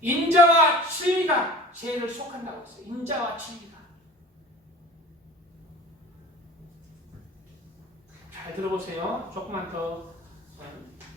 인자와 진리가 죄를 속한다고 했어요. 인자와 진리가. 잘 들어보세요. 조금만 더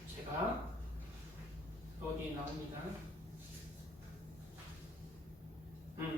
제가 여기 나옵니다.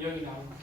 여기 나옵니다.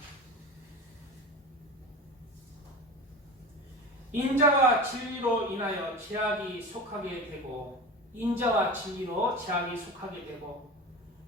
인자와 진리로 인하여 죄악이 속하게 되고, 인자와 진리로 죄악이 속하게 되고,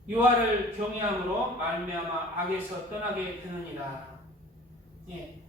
유아를 경외함으로 말미암아 악에서 떠나게 되느니라. 예,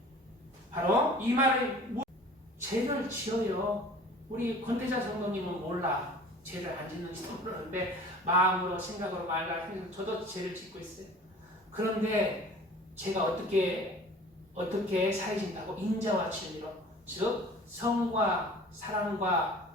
바로 이 말을 죄를 지어요. 우리 권태자 성도님은 몰라. 죄를 안 짓는지도 모르는데 마음으로, 생각으로, 말로 행해서 저도 죄를 짓고 있어요. 그런데 제가 어떻게 사해진다고? 인자와 진리로, 즉 성과 사랑과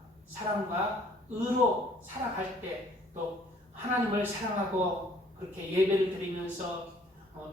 의로 살아갈 때, 또 하나님을 사랑하고 그렇게 예배를 드리면서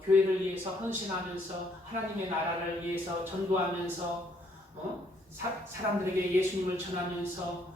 교회를 위해서 헌신하면서 하나님의 나라를 위해서 전도하면서 사람들에게 예수님을 전하면서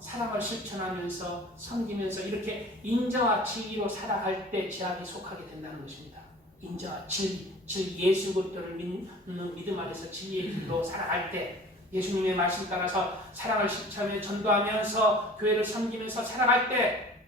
사랑을 실천하면서 섬기면서 이렇게 인자와 진리로 살아갈 때 죄악이 속하게 된다는 것입니다. 인자와 진리, 즉 예수 그리스도를 믿는 믿음 안에서 진리의 길로 살아갈 때, 예수님의 말씀 따라서 사랑을 실천하며 전도하면서 교회를 섬기면서 살아갈 때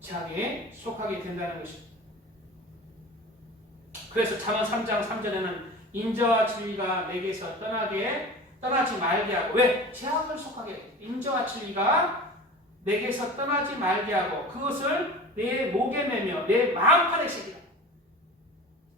죄악에 속하게 된다는 것입니다. 그래서 잠언 3장 3절에는 인자와 진리가 내게서 떠나지 말게 하고, 왜? 죄악을 속하게 해요. 인자와 진리가 내게서 떠나지 말게 하고 그것을 내 목에 매며 내 마음판에 새기라.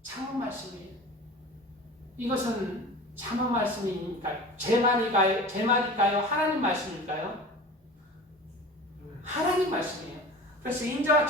잠언 말씀이에요. 이것은 잠언 말씀이니까 제 말일까요? 하나님 말씀일까요? 하나님 말씀이에요. 그래서 인자와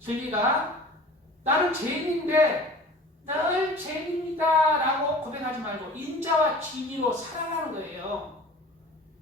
진리가 나는 죄인인데 늘 죄인입니다 라고 고백하지 말고 인자와 진리로 살아가는 거예요.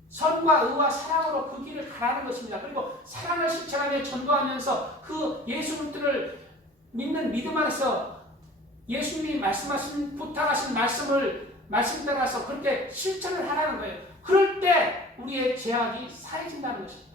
선과 의와 사랑으로 그 길을 가라는 것입니다. 그리고 사랑을 실천하며 전도하면서 그 예수 그리스도를 믿는 믿음 안에서 예수님이 부탁하신 말씀 따라서 그렇게 실천을 하라는 거예요. 그럴 때 우리의 죄악이 사해진다는 것입니다.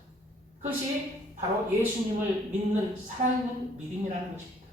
그것이 바로 예수님을 믿는 살아있는 믿음이라는 것입니다.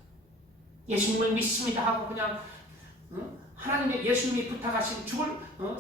예수님을 믿습니다 하고 그냥 하나님의 예수님이 부탁하신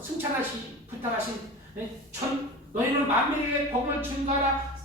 승천하시 부탁하신 너희는 만민에게 복음을 증거하라,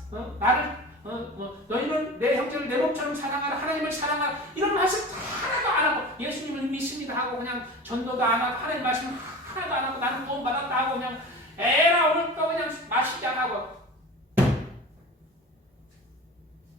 너희는 내 형제를 내 몸처럼 사랑하라, 하나님을 사랑하라, 이런 말씀 하나도 안 하고 예수님을 믿습니다 하고 그냥 전도도 안 하고 하나님 말씀 하나도 안 하고 나는 도움 받았다 하고 그냥 에라 오늘 또 그냥 마시지 안 하고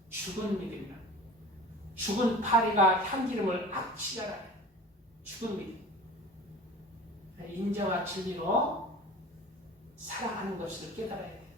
죽은 믿음이다. 죽은 파리가 향기름을 악취하라. 죽은 믿음. 인자와 진리로 살아가는 것을 깨달아야 돼요.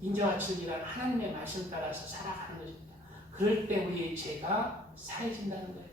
인자와 진리란 하나님의 말씀 따라서 살아가는 것입니다. 그럴 때 우리의 죄가 사해진다는 거예요.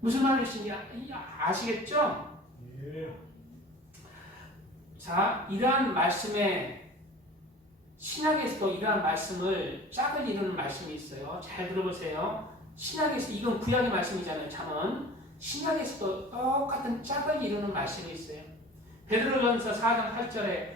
무슨 말인지 아시겠죠? 예. 자, 이러한 말씀에 신약에서도 이러한 말씀을 짝을 이루는 말씀이 있어요. 잘 들어보세요. 신약에서, 이건 구약의 말씀이잖아요. 잠언. 신약에서도 똑같은 짝을 이루는 말씀이 있어요. 베드로전서 4장 8절에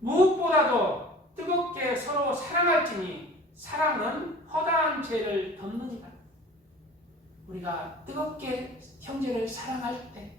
무엇보다도 뜨겁게 서로 사랑할지니 사랑은 허다한 죄를 덮느니라. 우리가 뜨겁게 형제를 사랑할 때,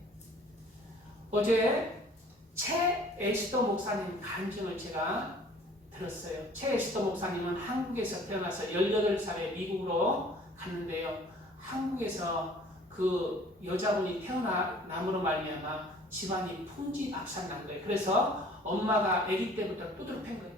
어제 최 에스더 목사님 간증을 제가 들었어요. 최 에스더 목사님은 한국에서 태어나서 18살에 미국으로 갔는데요. 한국에서 그 여자분이 태어남으로 말미암아 집안이 풍지박산난 거예요. 그래서 엄마가 아기 때부터 두드려 팬 거예요.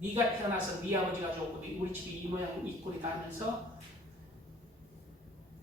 네가 태어나서 네 아버지가 좋고 우리 집이 이 모양 이 꼴이다 하면서,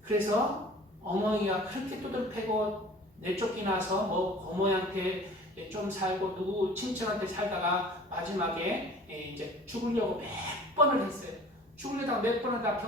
그래서 어머니가 그렇게 두드려 패고 내쫓기나서 뭐 고모한테 좀 살고 누구 친척한테 살다가 마지막에 이제 죽으려고 몇 번을 했어요. 죽으려다가 몇 번을 다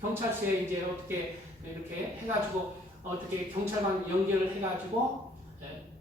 경찰서에 이제 어떻게 이렇게 해가지고 어떻게 경찰관 연결을 해가지고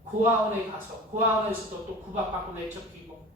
고아원에 가서 고아원에서도 또 구박받고 내쫓기고,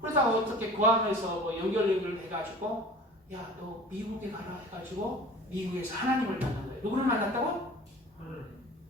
그러다가 어떻게 고아원에서 뭐 연결을 해가지고 야 너 미국에 가라 해가지고 미국에서 하나님을 만난 거예요. 누구를 만났다고?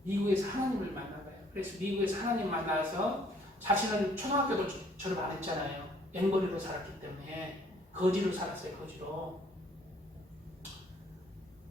미국에서 하나님을 만난 거예요. 그래서 미국에서 하나님 만나서 자신은 초등학교도 졸업 안 했잖아요. 앵벌이로 살았기 때문에 거지로 살았어요. 거지로.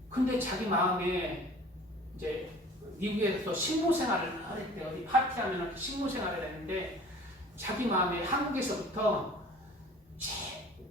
근데 자기 마음에 이제 미국에서 식무 생활을 했대요. 어디 파티하면 식무 생활을 했는데 자기 마음에 한국에서부터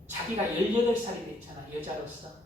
자기가 18살이 됐잖아. 여자로서.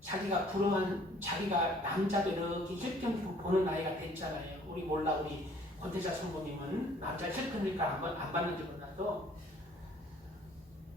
자기가 부러운, 자기가 남자들 이렇게 힐끔 보는 나이가 됐잖아요. 우리 몰라, 우리 권태자 성모님은 남자 힐끔일까 안 받는지 몰라도.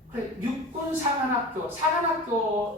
그래, 육군 사관학교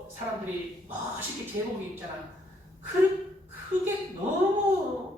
사람들이 멋있게 제복을 입잖아. 그게 너무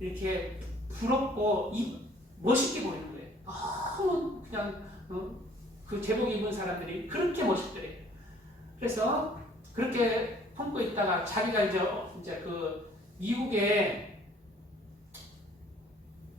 이렇게 부럽고 멋있게 보이는 거예요. 너무 그냥 그 제복 입은 사람들이 그렇게 멋있더래요. 그래서 그렇게 품고 있다가 자기가 이제 그 미국에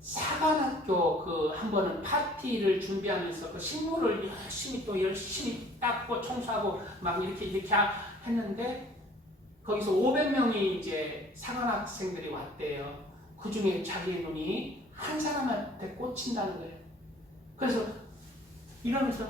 사관학교 그 한 번은 파티를 준비하면서 그 식물을 열심히 닦고 청소하고 막 이렇게 했는데 거기서 500명이 이제 사관학생들이 왔대요. 그 중에 자기의 눈이 한 사람한테 꽂힌다는 거예요. 그래서 이러면서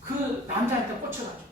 그 남자한테 꽂혀가지고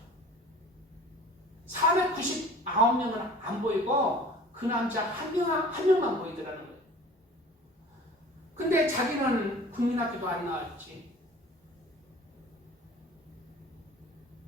499명은 안 보이고 그 남자 한 명만 보이더라는 거예요. 근데 자기는 국민학교도 안 나왔지.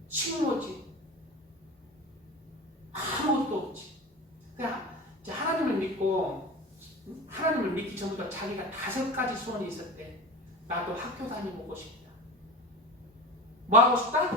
식모지. 아무것도 없지. 그냥 이제 하나님을 믿기 전부터 자기가 5가지 소원이 있었대. 나도 학교 다니고 싶다. 뭐 하고 싶다?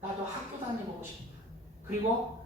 나도 학교 다니고 싶다. 그리고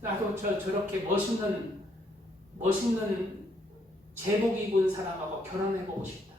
나도 저렇게 멋있는 제복 입은 사람하고 결혼해보고 싶다.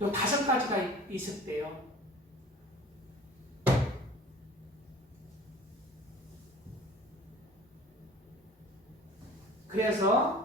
요 5가지가 있었대요. 그래서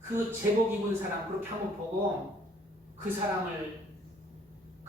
그 제복 입은 사람 그렇게 한번 보고 그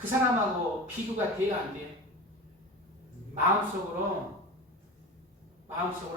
사람하고 비교가 돼야 안 돼요. 마음속으로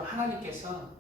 하나님께서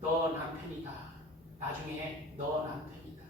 너 남편이다. 나중에 너 남편이다.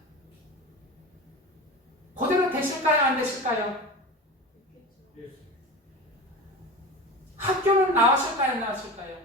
그대로 됐을까요? 안 됐을까요? 학교는 나왔을까요? 안 나왔을까요?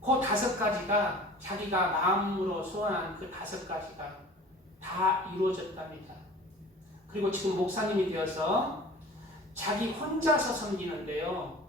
그 5가지가 자기가 마음으로 소원한 그 5가지가 다 이루어졌답니다. 그리고 지금 목사님이 되어서 자기 혼자서 섬기는데요.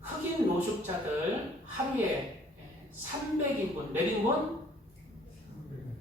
흑인 노숙자들 하루에 300인분, 몇 인분?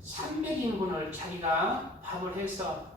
300인분을 자기가 밥을 해서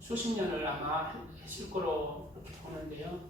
수십 년을 아마 했을 거로 이렇게 보는데요.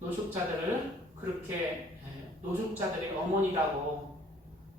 노숙자들을 그렇게 노숙자들의 어머니라고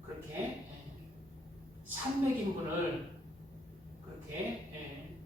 그렇게 300인분을 그렇게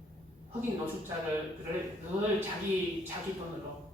흑인 노숙자들을 늘 자기 돈으로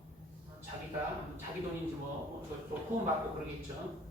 자기 돈인지 뭐 또 후원받고 그러겠죠.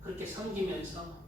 그렇게 섬기면서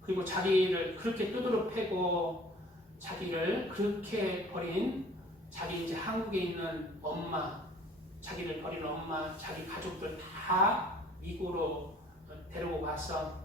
그리고 자기를 그렇게 두드러 패고 자기를 그렇게 버린 자기 이제 한국에 있는 엄마, 자기를 버린 엄마, 자기 가족들 다 미국으로 데리고 가서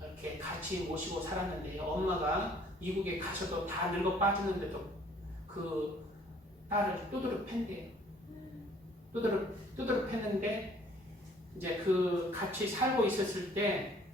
이렇게 같이 모시고 살았는데 엄마가 미국에 가서도 다 늙어 빠졌는데도 그 딸을 두드러 팼대요. 두드러 팼는데 이제 그 같이 살고 있었을 때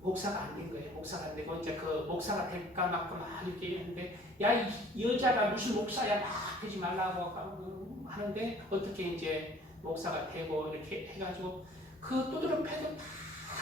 목사가 안 된 거예요. 목사가 안 되고 이제 그 목사가 될까 말까 막 이렇게 했는데 야, 이 여자가 무슨 목사야 막 하지 말라고 하는데 어떻게 이제 목사가 되고 이렇게 해가지고 그 두드러 패도 다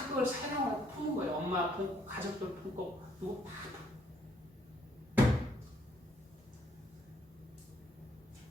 그걸 사랑으로 푸는 거예요. 엄마 품고 가족들 품고 누구 다 품고.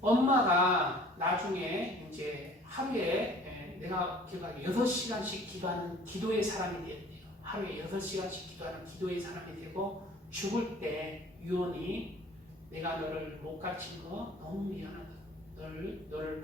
엄마가 나중에 이제 하루에 내가 기억하기에 6시간씩 기도하는 기도의 사람이 됐대요. 하루에 6시간씩 기도하는 기도의 사람이 되고 죽을 때 유언이 내가 너를 못 가르친 거 너무 미안하다. 너를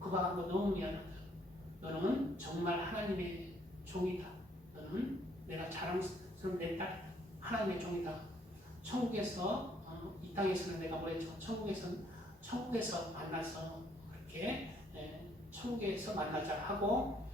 구박한 거 너무 미안하다. 너는 정말 하나님의 종이다. 너는 내가 자랑스러운 내 딸이다. 하나님의 종이다. 천국에서 이 땅에서는 내가 뭐했죠? 천국에서 만나서 그렇게 천국에서 만나자 하고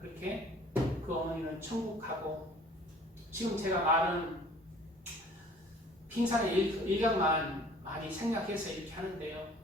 그렇게 그 어머니는 천국 가고 지금 제가 말은 빙산의 일각만 많이 생각해서 이렇게 하는데요.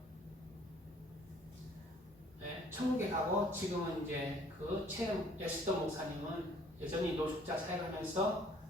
천국에 가고 지금은 이제 그 최 에스더 목사님은 여전히 노숙자 사역하면서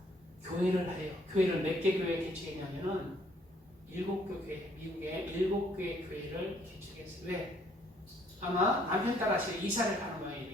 교회를 해요. 교회를 몇 개 교회 개척했냐면은 7개 교회, 미국의 7개의 교회를 개척했어요. 왜? 아마 남편 따라서 이사를 가는 거예요.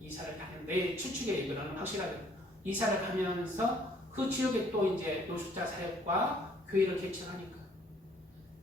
이사를 가는데 추측에 이거는 확실하게 이사를 가면서 그 지역에 또 이제 노숙자 사역과 교회를 개척하니까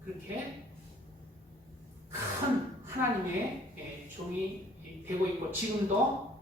그렇게 큰 하나님의 종이 되고 있고 지금도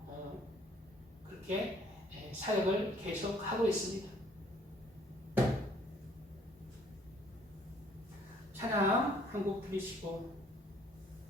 그렇게 사역을 계속하고 있습니다. 찬양 한 곡 드리시고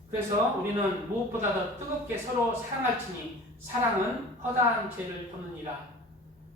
그래서 우리는 무엇보다 더 뜨겁게 서로 사랑할지니 사랑은 허다한 죄를 돕느니라.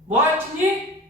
뭐할지니?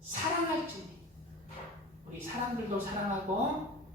사랑할지니. 우리 사람들도 사랑하고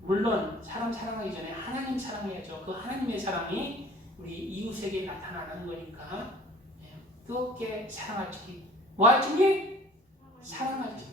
물론 사람 사랑하기 전에 하나님 사랑해야죠. 그 하나님의 사랑이 우리 이웃에게 나타나는 거니까 뜨겁게 사랑할지니. 뭐할지니? 사랑할지니.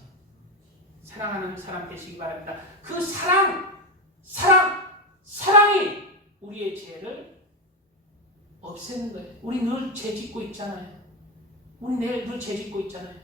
사랑하는 사람 되시기 바랍니다. 그 사랑이 우리의 죄를 없애는 거예요. 우리 늘 죄 짓고 있잖아요. 우리 늘 죄 짓고 있잖아요.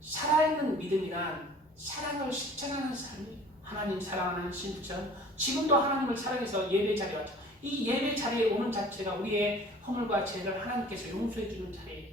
살아있는 믿음이란 사랑을 실천하는 삶이에요. 하나님 사랑하는 실천. 지금도 하나님을 사랑해서 예배 자리에 왔죠. 이 예배 자리에 오는 자체가 우리의 허물과 죄를 하나님께서 용서해 주는 자리예요.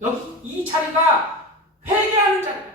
여기 이 자리가 회개하는 자리예요.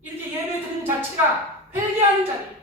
이렇게 예배 드리는 자체가 회개하는 자리예요.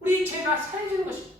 우리 죄가 사해지는 것입니다.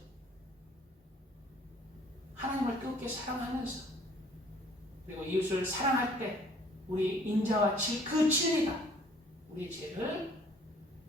하나님을 뜨겁게 사랑하면서 그리고 이웃을 사랑할 때 우리 인자와 그 진리가 우리 죄를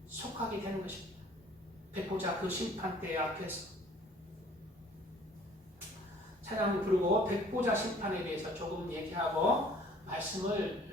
속하게 되는 것입니다. 백보자 그 심판대 앞에서 찬양을 부르고 백보자 심판에 대해서 조금 얘기하고 말씀을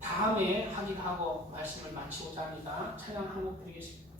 다음에 하기도 하고 말씀을 마치고자 합니다. 찬양 한 곡 드리겠습니다.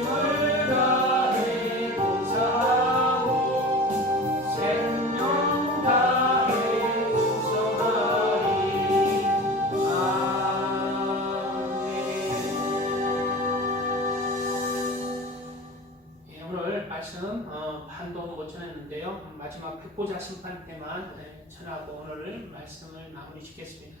말씀 반동은 못 전했는데요. 마지막 백보자 심판 때만 전하고 오늘 말씀을 마무리 짓겠습니다.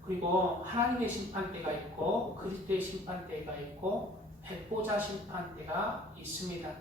그리고 하나님의 심판 때가 있고 그리스도의 심판 때가 있고 백보자 심판 때가 있습니다.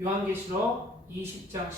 요한계시록 20장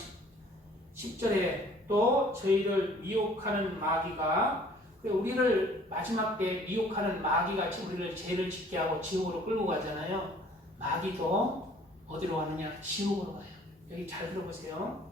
10절에 또 저희를 미혹하는 마귀가, 우리를 마지막 때 미혹하는 마귀가 우리를 죄를 짓게 하고 지옥으로 끌고 가잖아요. 마귀도 어디로 가느냐? 지옥으로 가요. 여기 잘 들어보세요.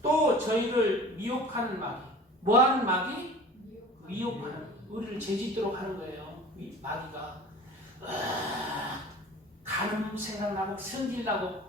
또 저희를 미혹하는 마귀. 뭐하는 마귀? 미혹하는, 우리를 죄짓도록 하는 거예요. 마귀가 간음 생각나고 성질나고.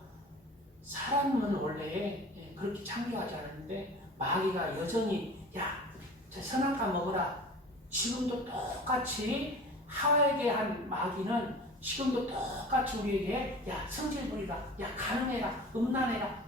사람은 원래 그렇게 창조하지 않았는데 마귀가 여전히 야, 저 선악과 먹어라. 지금도 똑같이 하와에게 한 마귀는 지금도 똑같이 우리에게 야, 성질 부리라, 야, 간음해라, 음란해라.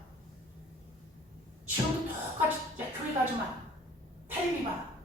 지금도 똑같이 야, 교회 가지마, 텔레비 봐.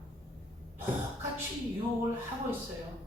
똑같이 유혹을 하고 있어요.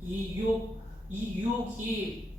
이 유혹이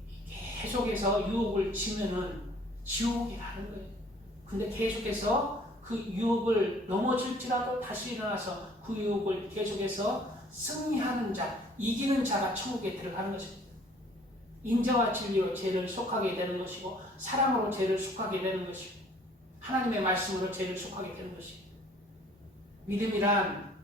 계속해서 유혹을 지면은 지옥에 가는 거예요. 근데 계속해서 그 유혹을 넘어질지라도 다시 일어나서 그 유혹을 계속해서 승리하는 자, 이기는 자가 천국에 들어가는 것입니다. 인자와 진리로 죄를 속하게 되는 것이고 사랑으로 죄를 속하게 되는 것이고 하나님의 말씀으로 죄를 속하게 되는 것입니다. 믿음이란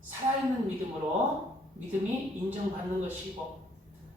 살아있는 믿음으로 믿음이 인정받는 것이고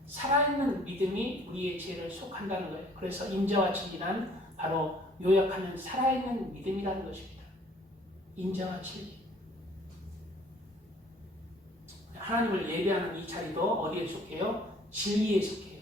살아있는 믿음이 우리의 죄를 속한다는 거예요. 그래서 인자와 진리는 바로 요약하는 살아있는 믿음이라는 것입니다. 인자와 진리. 하나님을 예배하는 이 자리도 어디에 속해요? 진리에 속해요.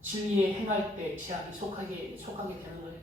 진리에 행할 때 죄악이 속하게 되는 거예요.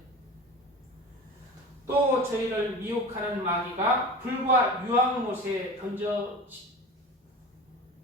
또 저희를 미혹하는 마귀가 불과 유황못에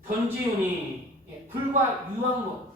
던지우니, 불과 유황못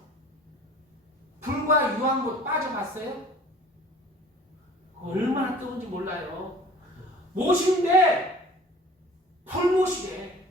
빠져봤어요? 얼마나 뜨거운지 몰라요. 못인데 불못이래.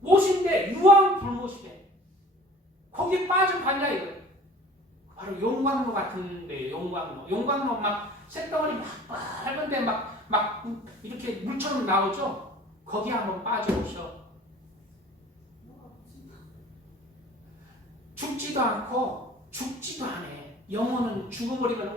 못인데 유황 불못이래. 거기 빠져봤냐 이거예요. 바로 용광로 같은데, 용광로 막 쇳덩어리 막 빨간데 막 이렇게 물처럼 나오죠. 거기 한번 빠져보셔. 죽지도 않고 죽지도 않아. 영혼은 죽어버리면,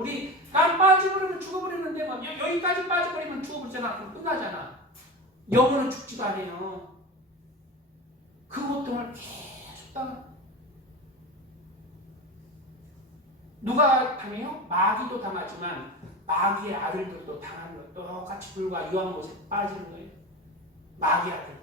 난 빠져버리면 죽어버리는데 막 여기까지 빠져버리면 죽어버리잖아. 그럼 끝나잖아. 영혼은 죽지도 않아요. 그 고통을 계속 당합니다. 누가 당해요? 마귀도 당하지만 마귀의 아들들도 당하는 거예요. 똑같이 불과 유황못에 빠지는 거예요. 마귀 아들,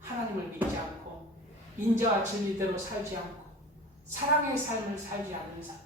하나님을 믿지 않고 인자와 진리대로 살지 않고 사랑의 삶을 살지 않는 삶.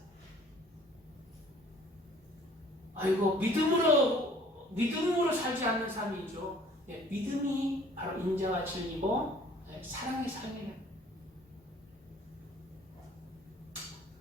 아이고, 믿음으로 살지 않는 삶이죠. 믿음이 바로 인자와 진리고 사랑의 삶이에요.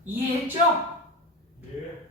이해했죠? 네.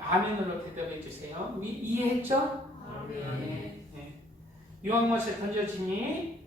아멘으로 대답해 주세요. 이해했죠? 아멘. 유황못에 던져지니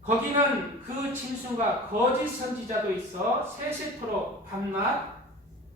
거기는 그 짐승과 거짓 선지자도 있어 세세토록 밤낮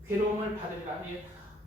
괴로움을 받으리라.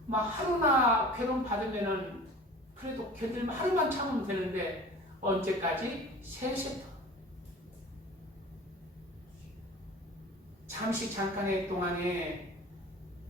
막 하루나 괴로움 받으면은 그래도 견딜만 하루만 참으면 되는데 언제까지? 세세토록. 잠시 잠깐의 동안에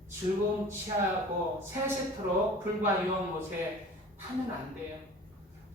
즐거움 취하고 세세토록 불과 유황못에 타면 안 돼요.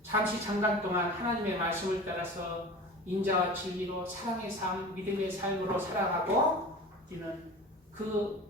잠시 잠깐 동안 하나님의 말씀을 따라서 인자와 진리로 사랑의 삶, 믿음의 삶으로 살아가고 우리는 그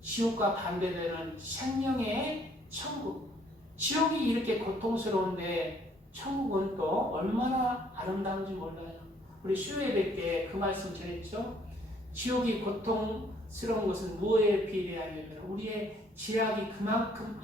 지옥과 반대되는 생명의 천국. 지옥이 이렇게 고통스러운데 천국은 또 얼마나 아름다운지 몰라요. 우리 수요예배 때 그 말씀 전했죠. 지옥이 고통스러운 것은 무엇에 비례하냐면 우리의 죄악이 그만큼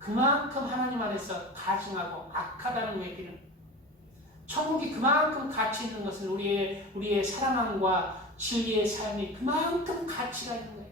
하나님 안에서 가증하고 악하다는 얘기는, 천국이 그만큼 가치 있는 것은 우리의 사랑함과 진리의 삶이 그만큼 가치가 있는 거예요.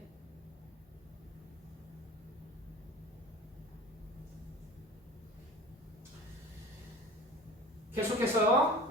계속해서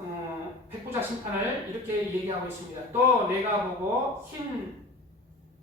백보자 심판을 이렇게 얘기하고 있습니다. 또 내가 보고 흰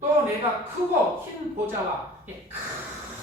또 내가 크고 흰 보좌와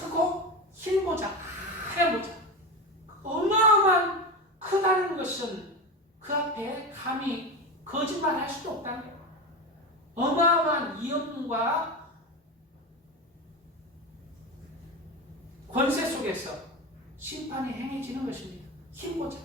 크고 흰 보좌, 하얀 보좌, 어마어마한 크다는 것은 그 앞에 감히 거짓말할 수도 없다는 거예요. 어마어마한 위엄과 권세 속에서 심판이 행해지는 것입니다. 흰 보좌,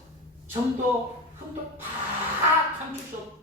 정도, 흠도 다 감출 수 없고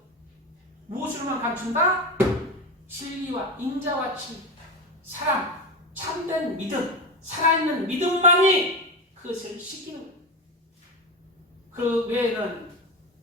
무엇으로만 감춘다? 진리와 인자와 진리, 사랑, 참된 믿음, 살아있는 믿음만이 그것을 시키는 거예요. 그 외에는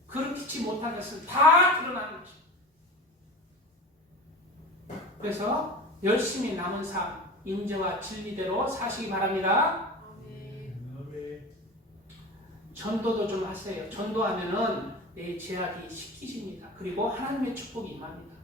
그렇지 못한 것은 다 드러나는 것입니다. 그래서 열심히 남은 삶, 인자와 진리대로 사시기 바랍니다. 전도도 좀 하세요. 전도하면은 내 제약이 식히집니다. 그리고 하나님의 축복이 임합니다.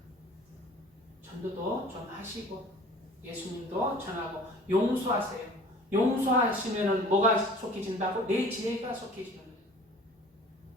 전도도 좀 하시고 예수님도 전하고 용서하세요. 용서하시면은 뭐가 속해진다고? 내 지혜가 속해지는 거예요.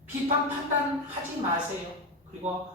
비판 판단하지 마세요. 그리고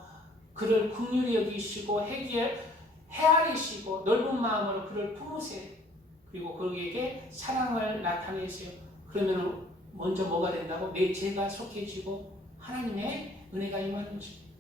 그를 긍휼히 여기시고 헤아리시고 넓은 마음으로 그를 품으세요. 그리고 그에게 사랑을 나타내세요. 그러면 먼저 뭐가 된다고? 내 죄가 속해지고 하나님의 은혜가 임하는 것입니다.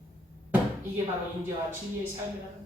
이게 바로 인자와 진리의 삶이라는 거예요.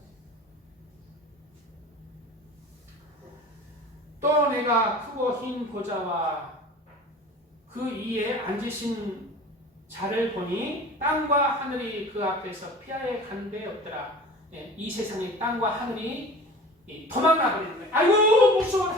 또 내가 크고 흰 보좌와 그 위에 앉으신 자를 보니 땅과 하늘이 그 앞에서 피하여 간 데 없더라. 이 세상의 땅과 하늘이 도망가 버리는 거예요. 아이고 무서워.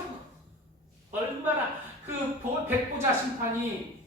얼마나 그 백보자 심판이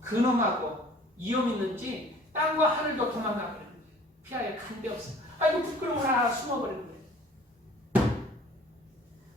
근엄하고 위험 있는지 땅과 하늘도 도망가 버리는 거예요. 피하여 간 데 없어. 아이고 부끄러워라 숨어버리는 거예요.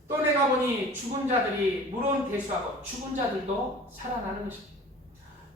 또 내가 보니 죽은 자들이 물은 대수하고 죽은 자들도 살아나는 것입니다.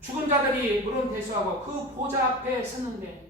죽은 자들이 물은 대수하고 그 보좌 앞에 섰는데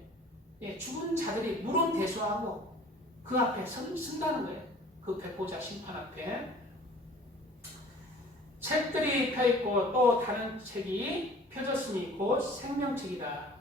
죽은 자들이 물은 대수하고 그 앞에 선다는 거예요. 그 백보자 심판 앞에 책들이 펴있고 또 다른 책이 펴졌으니 곧 생명책이다.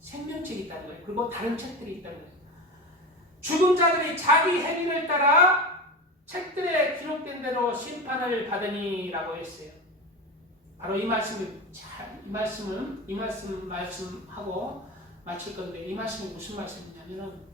생명책이 있다는 거예요. 그리고 다른 책들이 있다는 거예요. 죽은 자들이 자기 행위를 따라 책들에 기록된 대로 심판을 받으니라고 했어요. 바로 이 말씀하고 마칠 건데, 이 말씀이 무슨 말씀이냐면은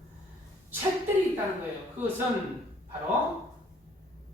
책들이 있다는 거예요. 그것은 바로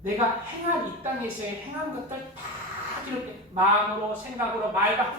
내가 행한 이 땅에서의 행한 것들 다 기록돼. 마음으로, 생각으로, 말과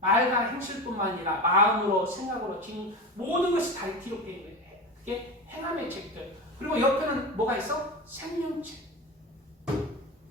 행실뿐만 아니라 마음으로, 생각으로 지금 모든 것이 다 기록되어 있는 거예요. 그게 행함의 책들. 그리고 옆에는 뭐가 있어? 생명책.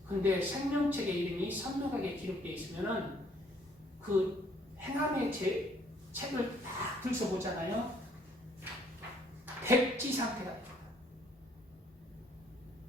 근데 생명책의 이름이 선명하게 기록되어 있으면은 그 행함의 책을 딱 들춰보잖아요. 백지 상태가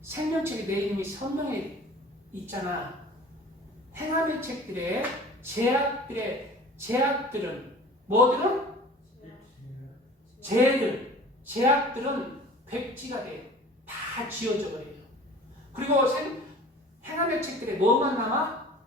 생명책에 내 이름이 선명해 있잖아. 행함의 책들의 제약들은 뭐들은? 제약들은 백지가 돼. 다 지워져 버려요. 그리고 행함의 책들에 뭐만 남아?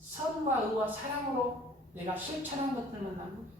선과 의와 사랑으로 내가 실천한 것들만 남는 거예요.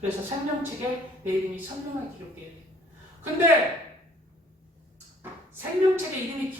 그래서 생명책에 내 이름이 선명하게 기록되어야 돼요. 근데 생명책에 이름이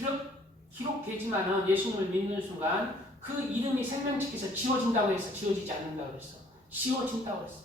기록되지만은 예수님을 믿는 순간 그 이름이 생명책에서 지워진다고 해서 지워지지 않는다고 그랬어. 지워진다고 그랬어.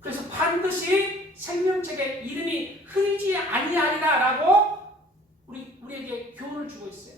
그래서 반드시 생명책에 이름이 흐리지 아니하리라라고 우리에게 교훈을 주고 있어요.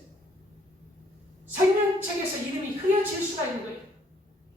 생명책에서 이름이 흐려질 수가 있는 거예요.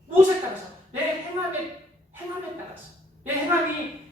무엇에 따라서? 내 행함에 따라서. 내 행함이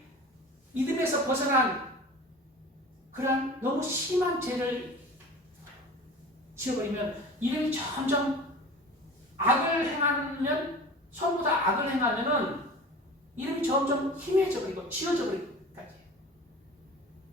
믿음에서 벗어난 그런 너무 심한 죄를 지어버리면 이름이 점점 전부 다 악을 행하면은 이름이 점점 희미해져 버리고 지워져 버리기까지.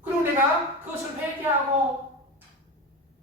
그리고 내가 그것을 회개하고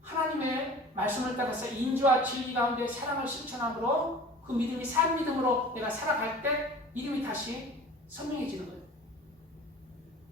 하나님의 말씀을 따라서 인주와 진리 가운데 사랑을 실천함으로 그 믿음이 산 믿음으로 내가 살아갈 때 이름이 다시 선명해지는 거예요.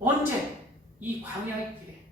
언제? 이 광야의 길에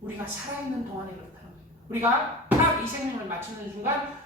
우리가 살아있는 동안에 그렇다는 거예요. 우리가 딱 이 생명을 마치는 순간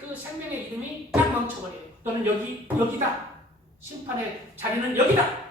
그 생명의 이름이 딱 멈춰버려요. 너는 여기다. 심판의 자리는 여기다.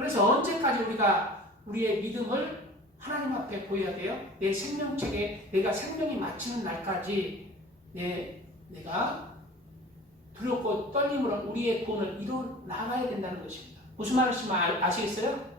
그래서 언제까지 우리가 우리의 믿음을 하나님 앞에 보여야 돼요? 내 생명책에 내가 생명이 마치는 날까지 내가 두렵고 떨림으로 우리의 구원을 이뤄 나가야 된다는 것입니다. 무슨 말인지 아시겠어요?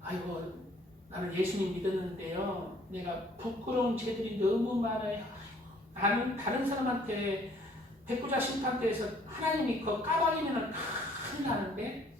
아이고 나는 예수님 믿었는데요. 내가 부끄러운 죄들이 너무 많아요. 다른 사람한테 백부자 심판대에서 하나님이 그거 까발리면 큰일 나는데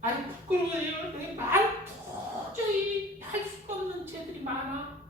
아니 부끄러워요. 내 말 도저히 할 수가 없는 죄들이 많아.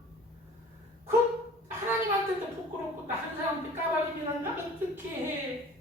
그럼 하나님한테도 부끄럽고 다른 사람한테 까발리면 나 어떻게 해?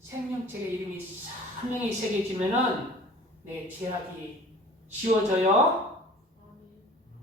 생명책에 이름이 선명히 새겨지면은 내 죄악이 지워져요.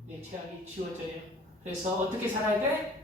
내 죄악이 지워져요. 그래서 어떻게 살아야 돼?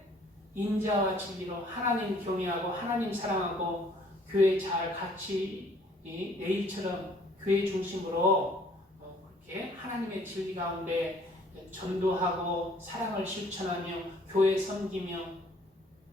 인자와 진리로 하나님 경외하고 하나님 사랑하고 교회 잘 같이 내일처럼 교회 중심으로 그렇게 하나님의 진리 가운데 전도하고 사랑을 실천하며 교회 섬기며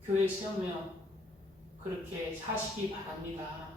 교회 세우며 그렇게 사시기 바랍니다.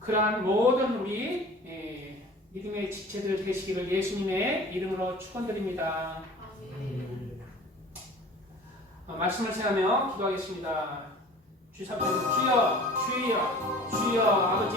그러한 모든 우리 믿음의 지체들 되시기를 예수님의 이름으로 축원드립니다. 말씀을 생각하며 기도하겠습니다. 주여, 주여, 아버지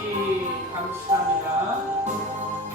감사합니다.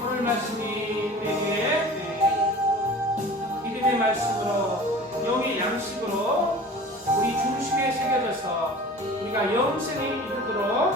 오늘 말씀이 우리에게 믿음의 말씀으로 영의 양식으로 우리 중심에 새겨져서 우리가 영생에 이르도록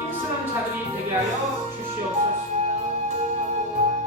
힘쓰는 자들이 되게 하여 주시옵소서.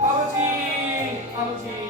아버지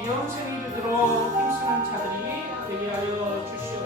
영생에 이르도록 힘쓰는 자들이 되게 하여 주시옵소서.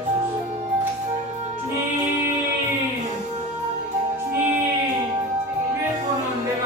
주님, 우리의 구원은 내가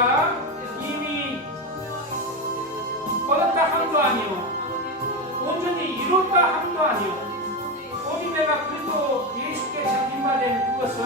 이미 얻었다 함도 아니오, 온전히 이뤘다 함도 아니오. 오직 내가 그리스도 예수께 잡힌바된 그것을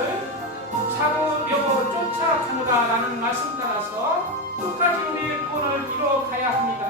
사고려고 쫓아가노다라는 말씀 따라서 끝까지 우리의 구원을 이뤄가야 합니다.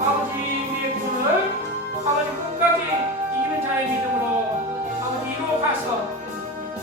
아버지 우리의 구원을 아버지 끝까지 이기는 자의 믿음으로 아버지 이뤄가서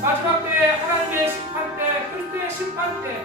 마지막 때에 하나님의 심판 때 그리스도의 심판 때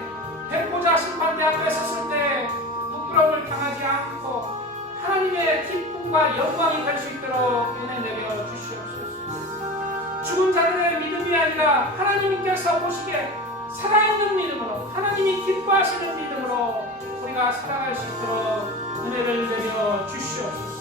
백보자 심판 때 앞에 섰을 때 부끄러움을 당하지 않고 하나님의 기쁨과 영광이 될 수 있도록 은혜 내려 주시옵소서. 죽은 자들의 믿음이 아니라 하나님께서 보시기에 살아있는 믿음으로 하나님이 기뻐하시는 믿음으로 우리가 살아갈 수 있도록 은혜를 내려 주시옵소서.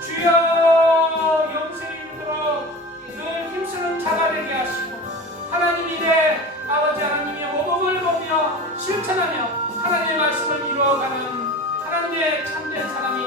주여 영생에 이르도록 늘 힘쓰는 자가 되게 하시고 하나님이 내 아버지 하나님의 모범을 보며 실천하며 하나님의 말씀을 이루어가는 하나님의 참된 사람이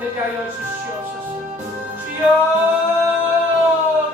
되게 하여 주시옵소서. 주여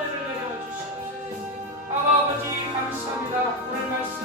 은혜를 내려 주시옵소서. 아버지 감사합니다. 오늘 말씀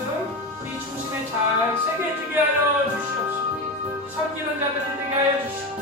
우리 중심에 잘 새겨지게 하여 주시옵소서. 섬기는 자들이 되게 하여 주시고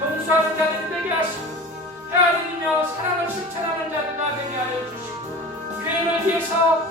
용서하는 자들이 되게 하시고 헤아리며 사랑을 실천하는 자들가 되게 하여 주시고 교회를 위해서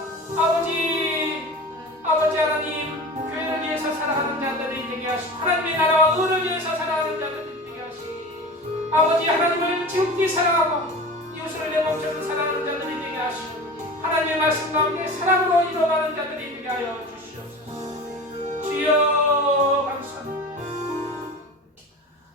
아버지 하나님 교회를 위해서 살아가는 자들이 되게 하시고 하나님의 나라와 의를 위해서 살아가는 자들이 되게 하시고 아버지 하나님을 지극히 사랑하고 이웃을 내 몸처럼 사랑하는 자들이 되게 하시고 하나님의 말씀 가운데 사랑으로 이뤄가는 자들이 되게 하여 주시옵소서. 주여 감사합니다.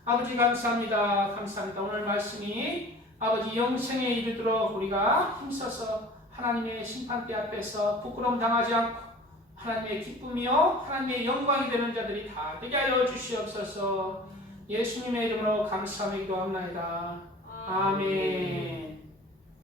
아버지 감사합니다. 오늘 말씀이 아버지 영생에 이르도록 우리가 힘써서 하나님의 심판대 앞에서 부끄러움 당하지 않고 하나님의 기쁨이요 하나님의 영광이 되는 자들이 다 되게 하여 주시옵소서. 예수님의 이름으로 감사하며 기도합니다. 아멘.